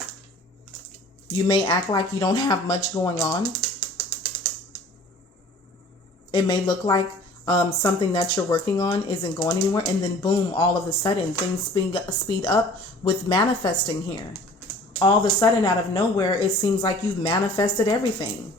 You may act like you don't have much going on. It may look like something that you're working on isn't going anywhere, and then boom, all of a sudden things speed up with manifesting here. All of a sudden, out of nowhere, it seems like you've manifested everything.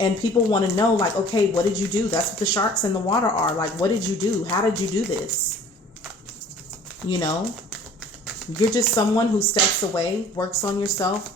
And people want to know, like, okay, what did you do? That's what the sharks in the water are. Like, what did you do? How did you do this? You're just someone who steps away, works on yourself,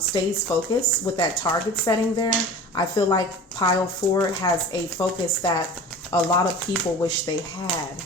stays focused with that target setting there. I feel like pile 4 has a focus that a lot of people wish they had.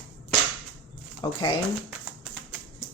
Okay?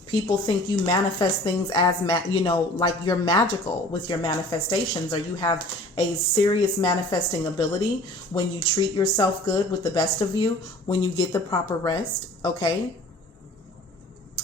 People think you manifest things as, like you're magical with your manifestations, or you have a serious manifesting ability when you treat yourself good with the best of you, when you get the proper rest. Okay?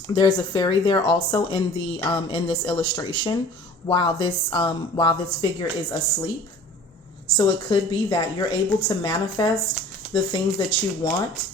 There's a fairy there also in the in this illustration while this figure is asleep. So it could be that you're able to manifest the things that you want.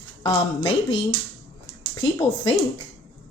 Maybe people think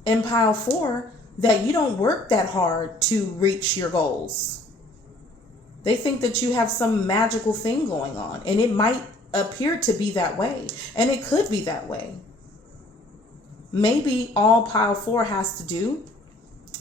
in pile 4 that you don't work that hard to reach your goals. They think that you have some magical thing going on, and it might appear to be that way, and it could be that way. Maybe all pile 4 has to do,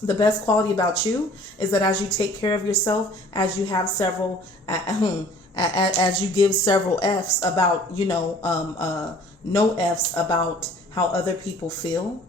the best quality about you is that as you take care of yourself, as you have several, as you give several F's about, no F's about how other people feel.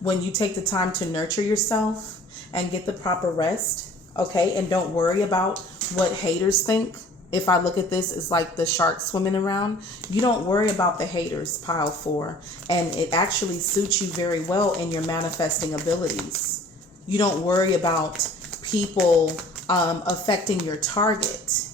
When you take the time to nurture yourself and get the proper rest, okay, and don't worry about what haters think. If I look at this as like the shark swimming around, you don't worry about the haters, pile 4. And it actually suits you very well in your manifesting abilities. You don't worry about people affecting your target.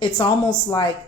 It's almost like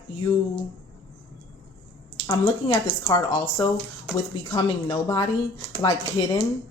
I'm looking at this card also with becoming nobody, like hidden,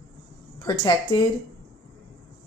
protected,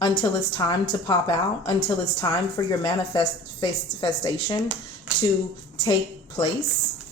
until it's time to pop out, until it's time for your manifestation to take place.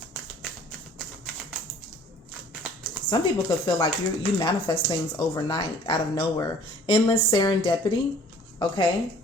Some people could feel like you manifest things overnight out of nowhere. Endless serendipity, okay?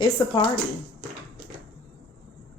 It's a party,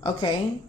okay?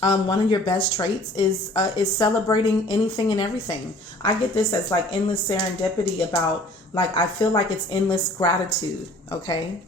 One of your best traits is celebrating anything and everything. I get this as like endless serendipity about, like, I feel like it's endless gratitude, okay?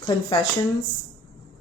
Confessions.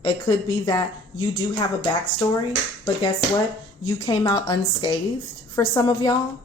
It could be that you do have a backstory, but guess what? You came out unscathed for some of y'all.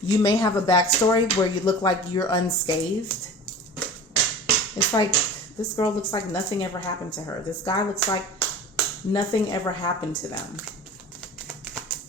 You may have a backstory where you look like you're unscathed. It's like, this girl looks like nothing ever happened to her. This guy looks like nothing ever happened to them.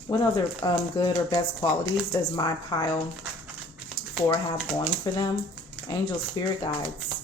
What other good or best qualities does my pile 4 have going for them? Angel, spirit guides.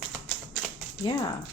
Yeah.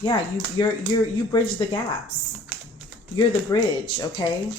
Yeah, you bridge the gaps. You're the bridge, okay?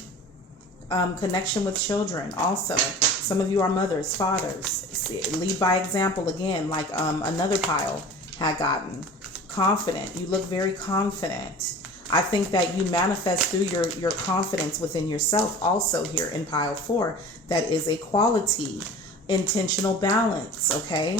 Connection with children also. Some of you are mothers, fathers. Lead by example again, like another pile had gotten. Confident. You look very confident. I think that you manifest through your confidence within yourself also here in pile 4. That is a quality. Intentional balance, okay?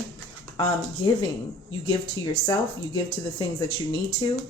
Giving. You give to yourself. You give to the things that you need to.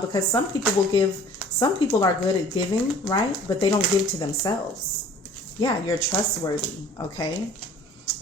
Because some people will give. Some people are good at giving, right? But they don't give to themselves. Yeah, you're trustworthy, okay?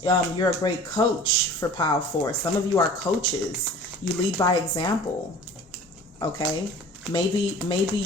You're a great coach for pile 4. Some of you are coaches. You lead by example, okay? Maybe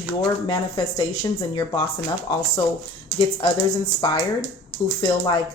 your manifestations and your bossing up also gets others inspired who feel like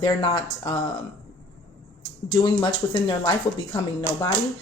they're not doing much within their life or becoming nobody.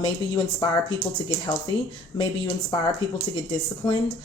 Maybe you inspire people to get healthy. Maybe you inspire people to get disciplined.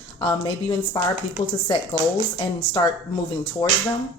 Maybe you inspire people to set goals and start moving towards them.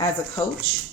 As a coach,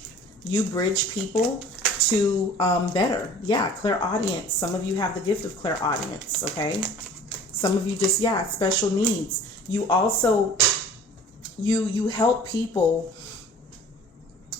you bridge people to better. Yeah, clairaudience. Some of you have the gift of clairaudience, okay? Some of you just, yeah, special needs. You also, you help people,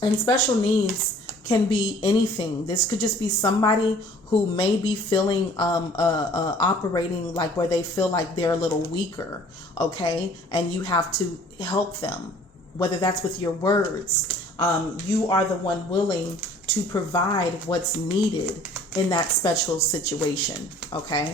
and special needs can be anything. This could just be somebody who may be feeling operating like where they feel like they're a little weaker, okay? And you have to help them, whether that's with your words. You are the one willing to provide what's needed in that special situation, okay?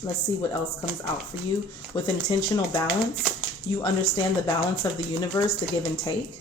Let's see what else comes out for you. With intentional balance, you understand the balance of the universe, the give and take.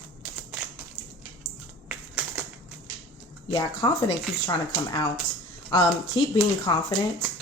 Yeah, confident keeps trying to come out. Keep being confident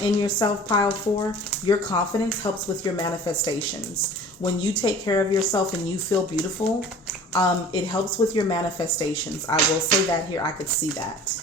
in yourself, pile 4. Your confidence helps with your manifestations. When you take care of yourself and you feel beautiful, it helps with your manifestations. I will say that here. I could see that.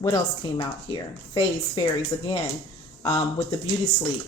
What else came out here? Fairies again, with the beauty sleep.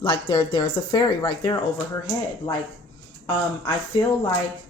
Like there's a fairy right there over her head. Like, I feel like,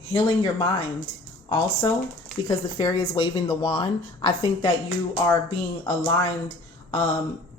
healing your mind also, because the fairy is waving the wand. I think that you are being aligned.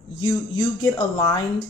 You get aligned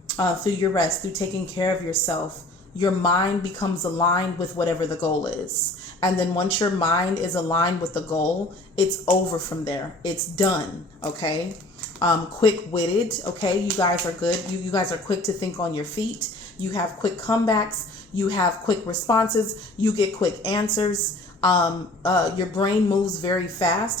through your rest, through taking care of yourself. Your mind becomes aligned with whatever the goal is. And then once your mind is aligned with the goal, it's over from there. It's done, okay? Quick-witted, okay? You guys are good. You guys are quick to think on your feet. You have quick comebacks. You have quick responses. You get quick answers. Your brain moves very fast.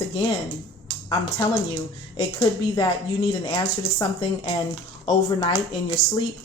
Again, I'm telling you, it could be that you need an answer to something, and overnight in your sleep,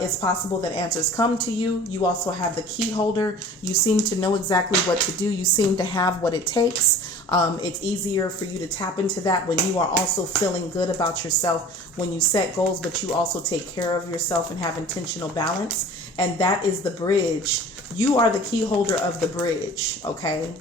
it's possible that answers come to you. You also have the key holder. You seem to know exactly what to do. You seem to have what it takes. It's easier for you to tap into that when you are also feeling good about yourself, when you set goals, but you also take care of yourself and have intentional balance. And that is the bridge. You are the key holder of the bridge, okay?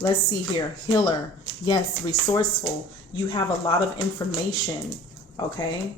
Let's see here. Healer. Yes, resourceful. You have a lot of information, okay?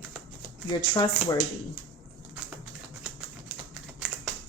You're trustworthy.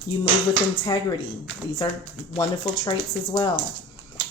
You move with integrity. These are wonderful traits as well.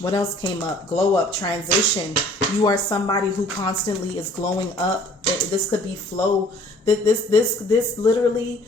What else came up? Glow up, transition. You are somebody who constantly is glowing up. This could be flow. This literally,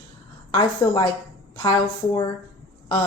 I feel like pile 4,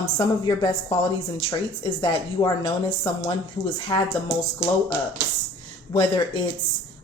some of your best qualities and traits is that you are known as someone who has had the most glow ups, whether it's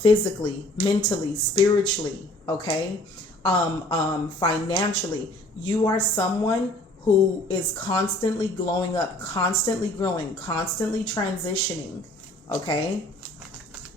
physically, mentally, spiritually, okay, financially. You are someone who is constantly glowing up, constantly growing, constantly transitioning, okay?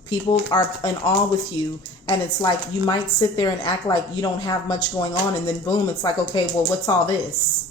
People are in awe with you, and it's like you might sit there and act like you don't have much going on, and then boom, it's like, okay, well, what's all this?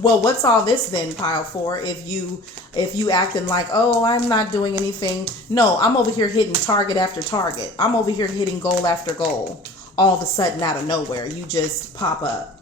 Well, what's all this then, pile 4? If you acting like, oh, I'm not doing anything. No, I'm over here hitting target after target. I'm over here hitting goal after goal. All of a sudden, out of nowhere, you just pop up.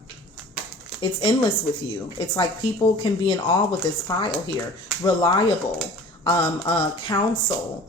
It's endless with you. It's like people can be in awe with this pile here. Reliable, counsel,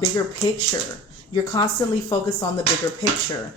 bigger picture. You're constantly focused on the bigger picture.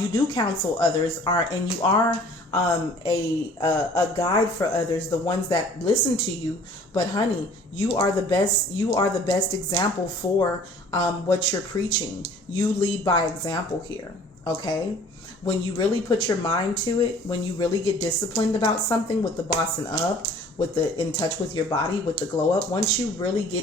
You do counsel others, and you are a guide for others, the ones that listen to you. But honey, you are the best example for what you're preaching. You lead by example here, okay? When you really put your mind to it, when you really get disciplined about something, with the bossing up, with the in touch with your body, with the glow up, once you really get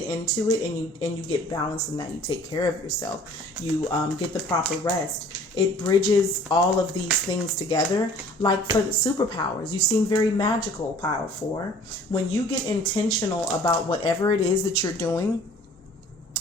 into it and you get balanced in that, you take care of yourself, you get the proper rest. It bridges all of these things together. Like for the superpowers, you seem very magical, pile 4. When you get intentional about whatever it is that you're doing,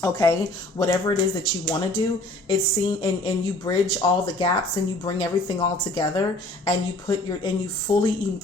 okay, whatever it is that you want to do, it's seen, and you bridge all the gaps, and you bring everything all together, and you fully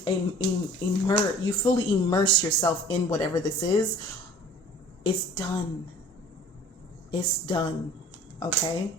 immerse yourself in whatever this is. It's done. It's done. Okay.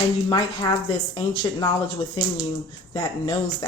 And you might have this ancient knowledge within you that knows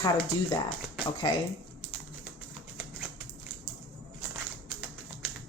how to do that, okay?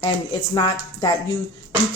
And it's not that you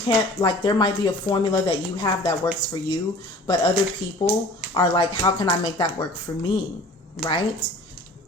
can't, like, there might be a formula that you have that works for you, but other people are like, how can I make that work for me, right?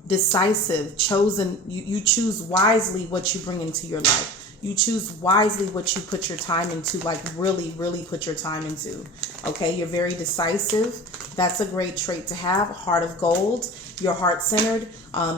Decisive, chosen, you choose wisely what you bring into your life. You choose wisely what you put your time into, like really, really put your time into. Okay, you're very decisive. That's a great trait to have. Heart of gold. You're heart-centered.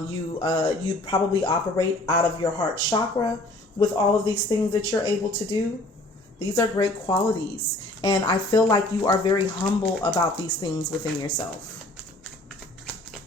You probably operate out of your heart chakra with all of these things that you're able to do. These are great qualities. And I feel like you are very humble about these things within yourself.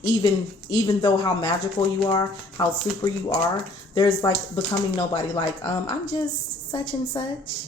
Even though how magical you are, how super you are, there's like becoming nobody. Like, I'm just such and such.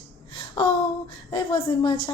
Oh, it wasn't much.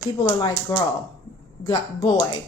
People are like, girl, boy,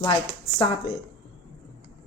like, stop it.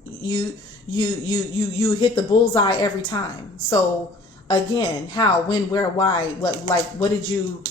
You hit the bullseye every time. So again, how, when, where, why, what did you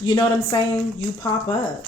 know what I'm saying? You pop up.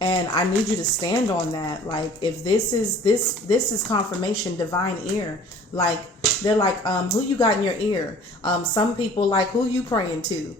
And I need you to stand on that. Like, if this is confirmation, divine ear. Like, they're like, who you got in your ear? Some people like, who you praying to?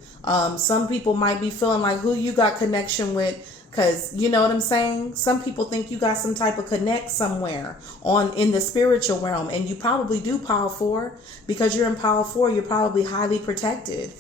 Some people might be feeling like, who you got connection with? Because, you know what I'm saying? Some people think you got some type of connect somewhere in the spiritual realm. And you probably do, Pile 4. Because you're in Pile 4, you're probably highly protected.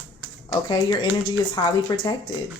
Okay, your energy is highly protected.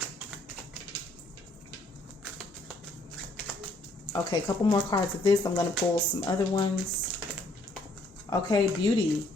Okay, a couple more cards of this. I'm going to pull some other ones. Okay, beauty.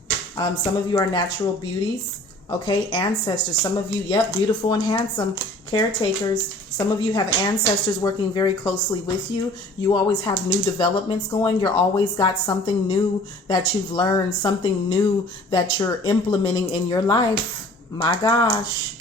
Some of you are natural beauties. Okay, ancestors. Some of you, yep, beautiful and handsome caretakers. Some of you have ancestors working very closely with you. You always have new developments going. You're always got something new that you've learned, something new that you're implementing in your life. My gosh.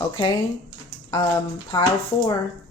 Okay, Pile 4.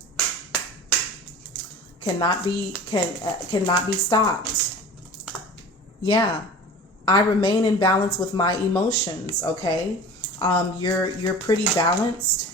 Cannot be stopped. Yeah, I remain in balance with my emotions. Okay, you're pretty balanced.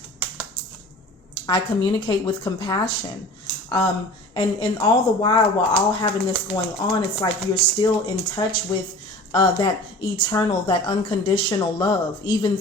I communicate with compassion, and all the while all having this going on, it's like you're still in touch with that eternal, that unconditional love. Even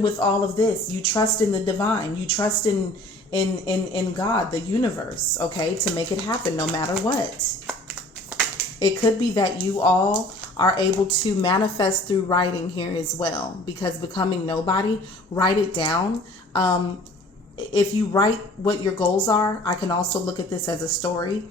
with all of this, you trust in the divine. You trust in God, the universe, okay, to make it happen no matter what. It could be that you all are able to manifest through writing here as well, because becoming nobody, write it down. If you write what your goals are, I can also look at this as a story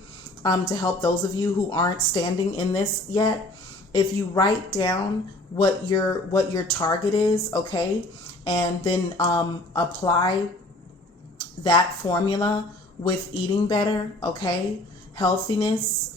to help those of you who aren't standing in this yet. If you write down what your target is, okay, and then apply that formula with eating better, okay, healthiness,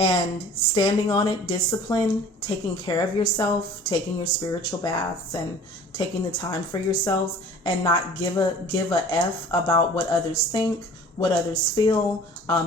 and standing on it, discipline, taking care of yourself, taking your spiritual baths, and taking the time for yourselves, and not give a F about what others think, what others feel,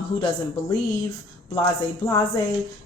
who doesn't believe, blase.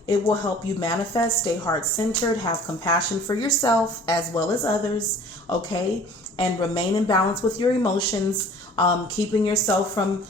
It will help you manifest, stay heart-centered, have compassion for yourself as well as others, okay, and remain in balance with your emotions, keeping yourself from,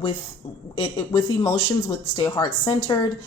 with emotions, stay heart-centered,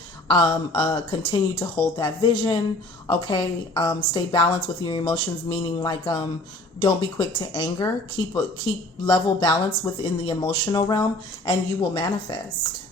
continue to hold that vision, okay, stay balanced with your emotions, meaning like, don't be quick to anger, keep level balance within the emotional realm, and you will manifest.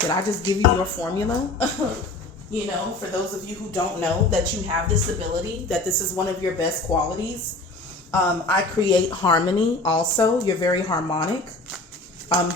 Did I just give you your formula? For those of you who don't know that you have this ability, that this is one of your best qualities. I create harmony also. You're very harmonic.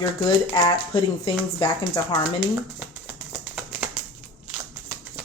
You're good at putting things back into harmony.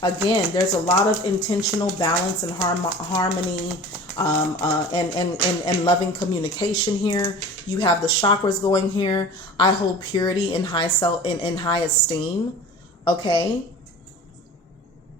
Again, there's a lot of intentional balance and harmony and loving communication here. You have the chakras going here. I hold purity in high esteem. Okay.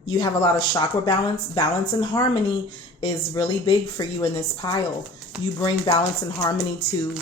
You have a lot of chakra balance. Balance and harmony is really big for you in this pile. You bring balance and harmony to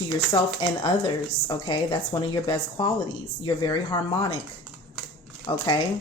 yourself and others. Okay, that's one of your best qualities. You're very harmonic. Okay.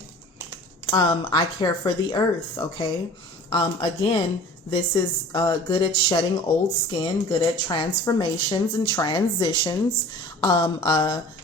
I care for the earth. Okay. Again, This is good at shedding old skin, good at transformations and transitions.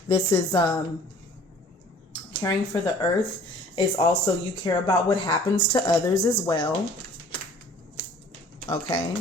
This is caring for the earth is also you care about what happens to others as well. Okay.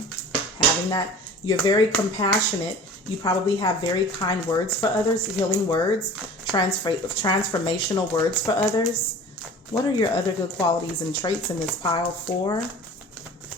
Having that, you're very compassionate. You probably have very kind words for others, healing words, transformational words for others. What are your other good qualities and traits in this pile 4?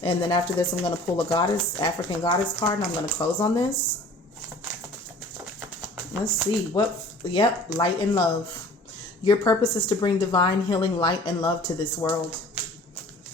And then after this, I'm going to pull a goddess, African goddess card, and I'm going to close on this. Let's see. Yep, light and love. Your purpose is to bring divine healing, light, and love to this world.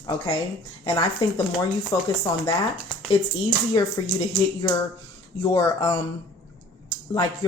Okay? And I think the more you focus on that, it's easier for you to hit your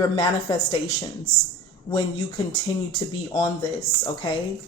manifestations when you continue to be on this, okay?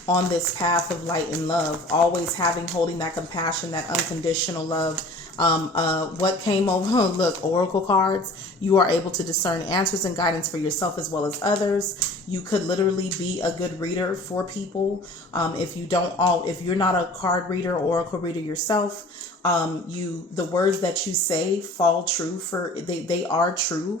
On this path of light and love, always holding that compassion, that unconditional love. What came over, look, oracle cards. You are able to discern answers and guidance for yourself as well as others. You could literally be a good reader for people. If you're not a card reader or oracle reader yourself, the words that you say fall true they are true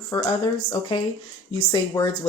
for others. Okay. You say words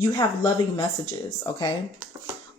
you have loving messages. Okay.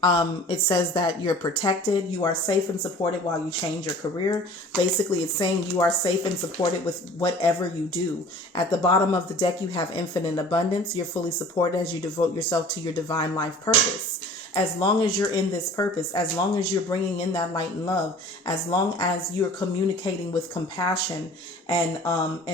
It says that you're protected, you are safe and supported while you change your career. Basically, it's saying you are safe and supported with whatever you do. At the bottom of the deck, you have infinite abundance. You're fully supported as you devote yourself to your divine life purpose. As long as you're in this purpose, as long as you're bringing in that light and love, as long as you're communicating with compassion and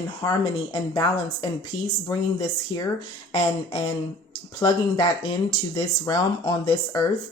harmony and balance and peace, bringing this here and plugging that into this realm on this earth,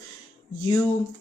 you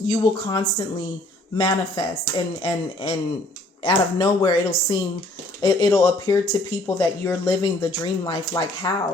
will constantly manifest and out of nowhere it'll appear to people that you're living the dream life. Like how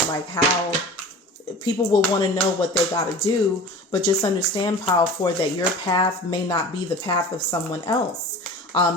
people will want to know what they got to do, but just understand, Pile 4, that your path may not be the path of someone else.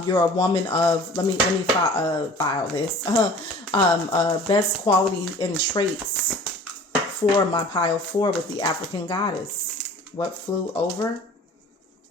You're a woman of, let me file this, best quality and traits for my pile 4 with the African goddess. What flew over?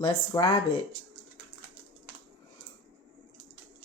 Let's grab it.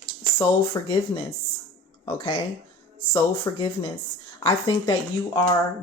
Soul forgiveness. Okay. Soul forgiveness. I think that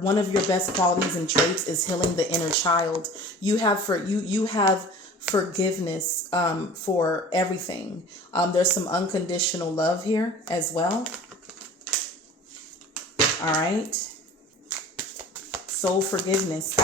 one of your best qualities and traits is healing the inner child. You have forgiveness for everything. There's some unconditional love here as well. All right. Soul forgiveness.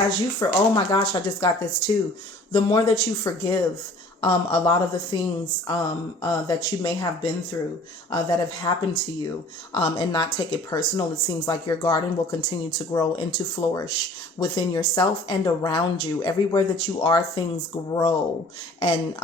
Oh my gosh, I just got this too. The more that you forgive, a lot of the things that you may have been through that have happened to you, and not take it personal, it seems like your garden will continue to grow and to flourish within yourself and around you. Everywhere that you are, things grow, and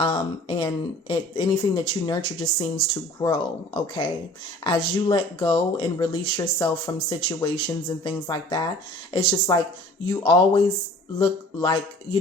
anything that you nurture just seems to grow. Okay, as you let go and release yourself from situations and things like that, it's just like you always look like, you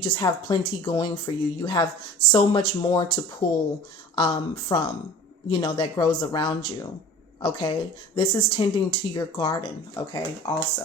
just have plenty going for you. You have so much more to pull from, that grows around you. Okay. This is tending to your garden. Okay. Also,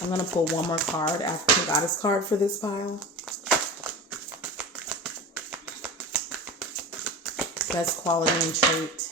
I'm going to pull one more card, African goddess card, for this pile. Best quality and trait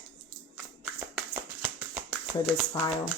for this pile.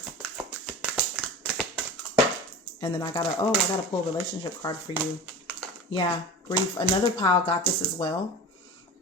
And then I gotta pull a relationship card for you. Yeah, grief. Another pile got this as well.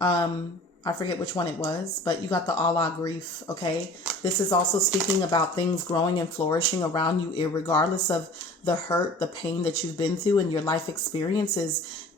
I forget which one it was, but you got the Allah grief. Okay. This is also speaking about things growing and flourishing around you, regardless of the hurt, the pain that you've been through and your life experiences.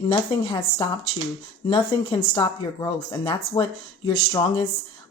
Nothing has stopped you. Nothing can stop your growth. And that's what your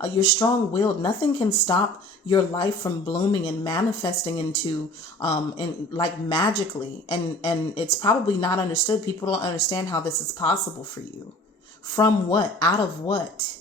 you're strong-willed. Nothing can stop your life from blooming and manifesting into magically. And it's probably not understood. People don't understand how this is possible for you. From what? Out of what?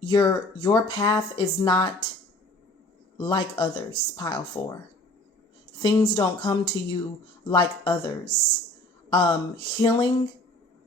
Your path is not like others, pile 4. Things don't come to you like others. Healing,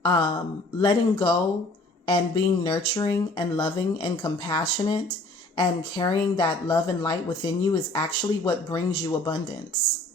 letting go, and being nurturing and loving and compassionate and carrying that love and light within you is actually what brings you abundance.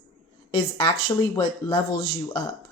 is actually what levels you up.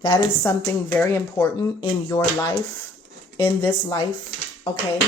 That is something very important in your life, in this life, okay?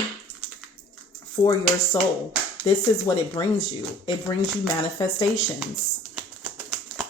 For your soul. This is what it brings you. It brings you manifestations.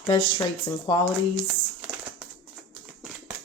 Best traits and qualities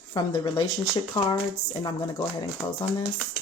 from the relationship cards. And I'm going to go ahead and close on this.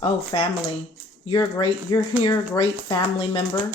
Oh, family. You're a great family member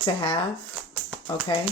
to have. Okay.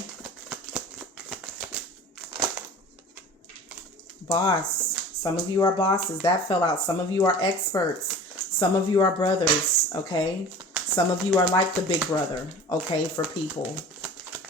Boss. Some of you are bosses. That fell out. Some of you are experts. Some of you are brothers. Okay. Some of you are like the big brother. Okay. For people.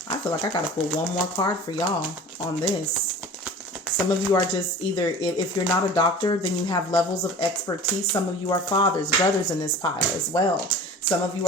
I feel like I got to pull one more card for y'all on this. Some of you are just either, if you're not a doctor, then you have levels of expertise. Some of you are fathers, brothers in this pile as well. Some of you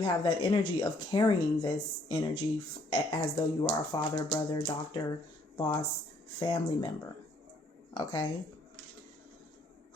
have that energy of carrying this energy as though you are a father, brother, doctor, boss, family member. Okay.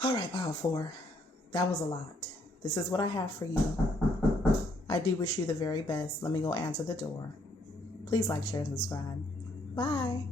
All right, pile 4. That was a lot. This is what I have for you. I do wish you the very best. Let me go answer the door. Please like, share, and subscribe. Bye.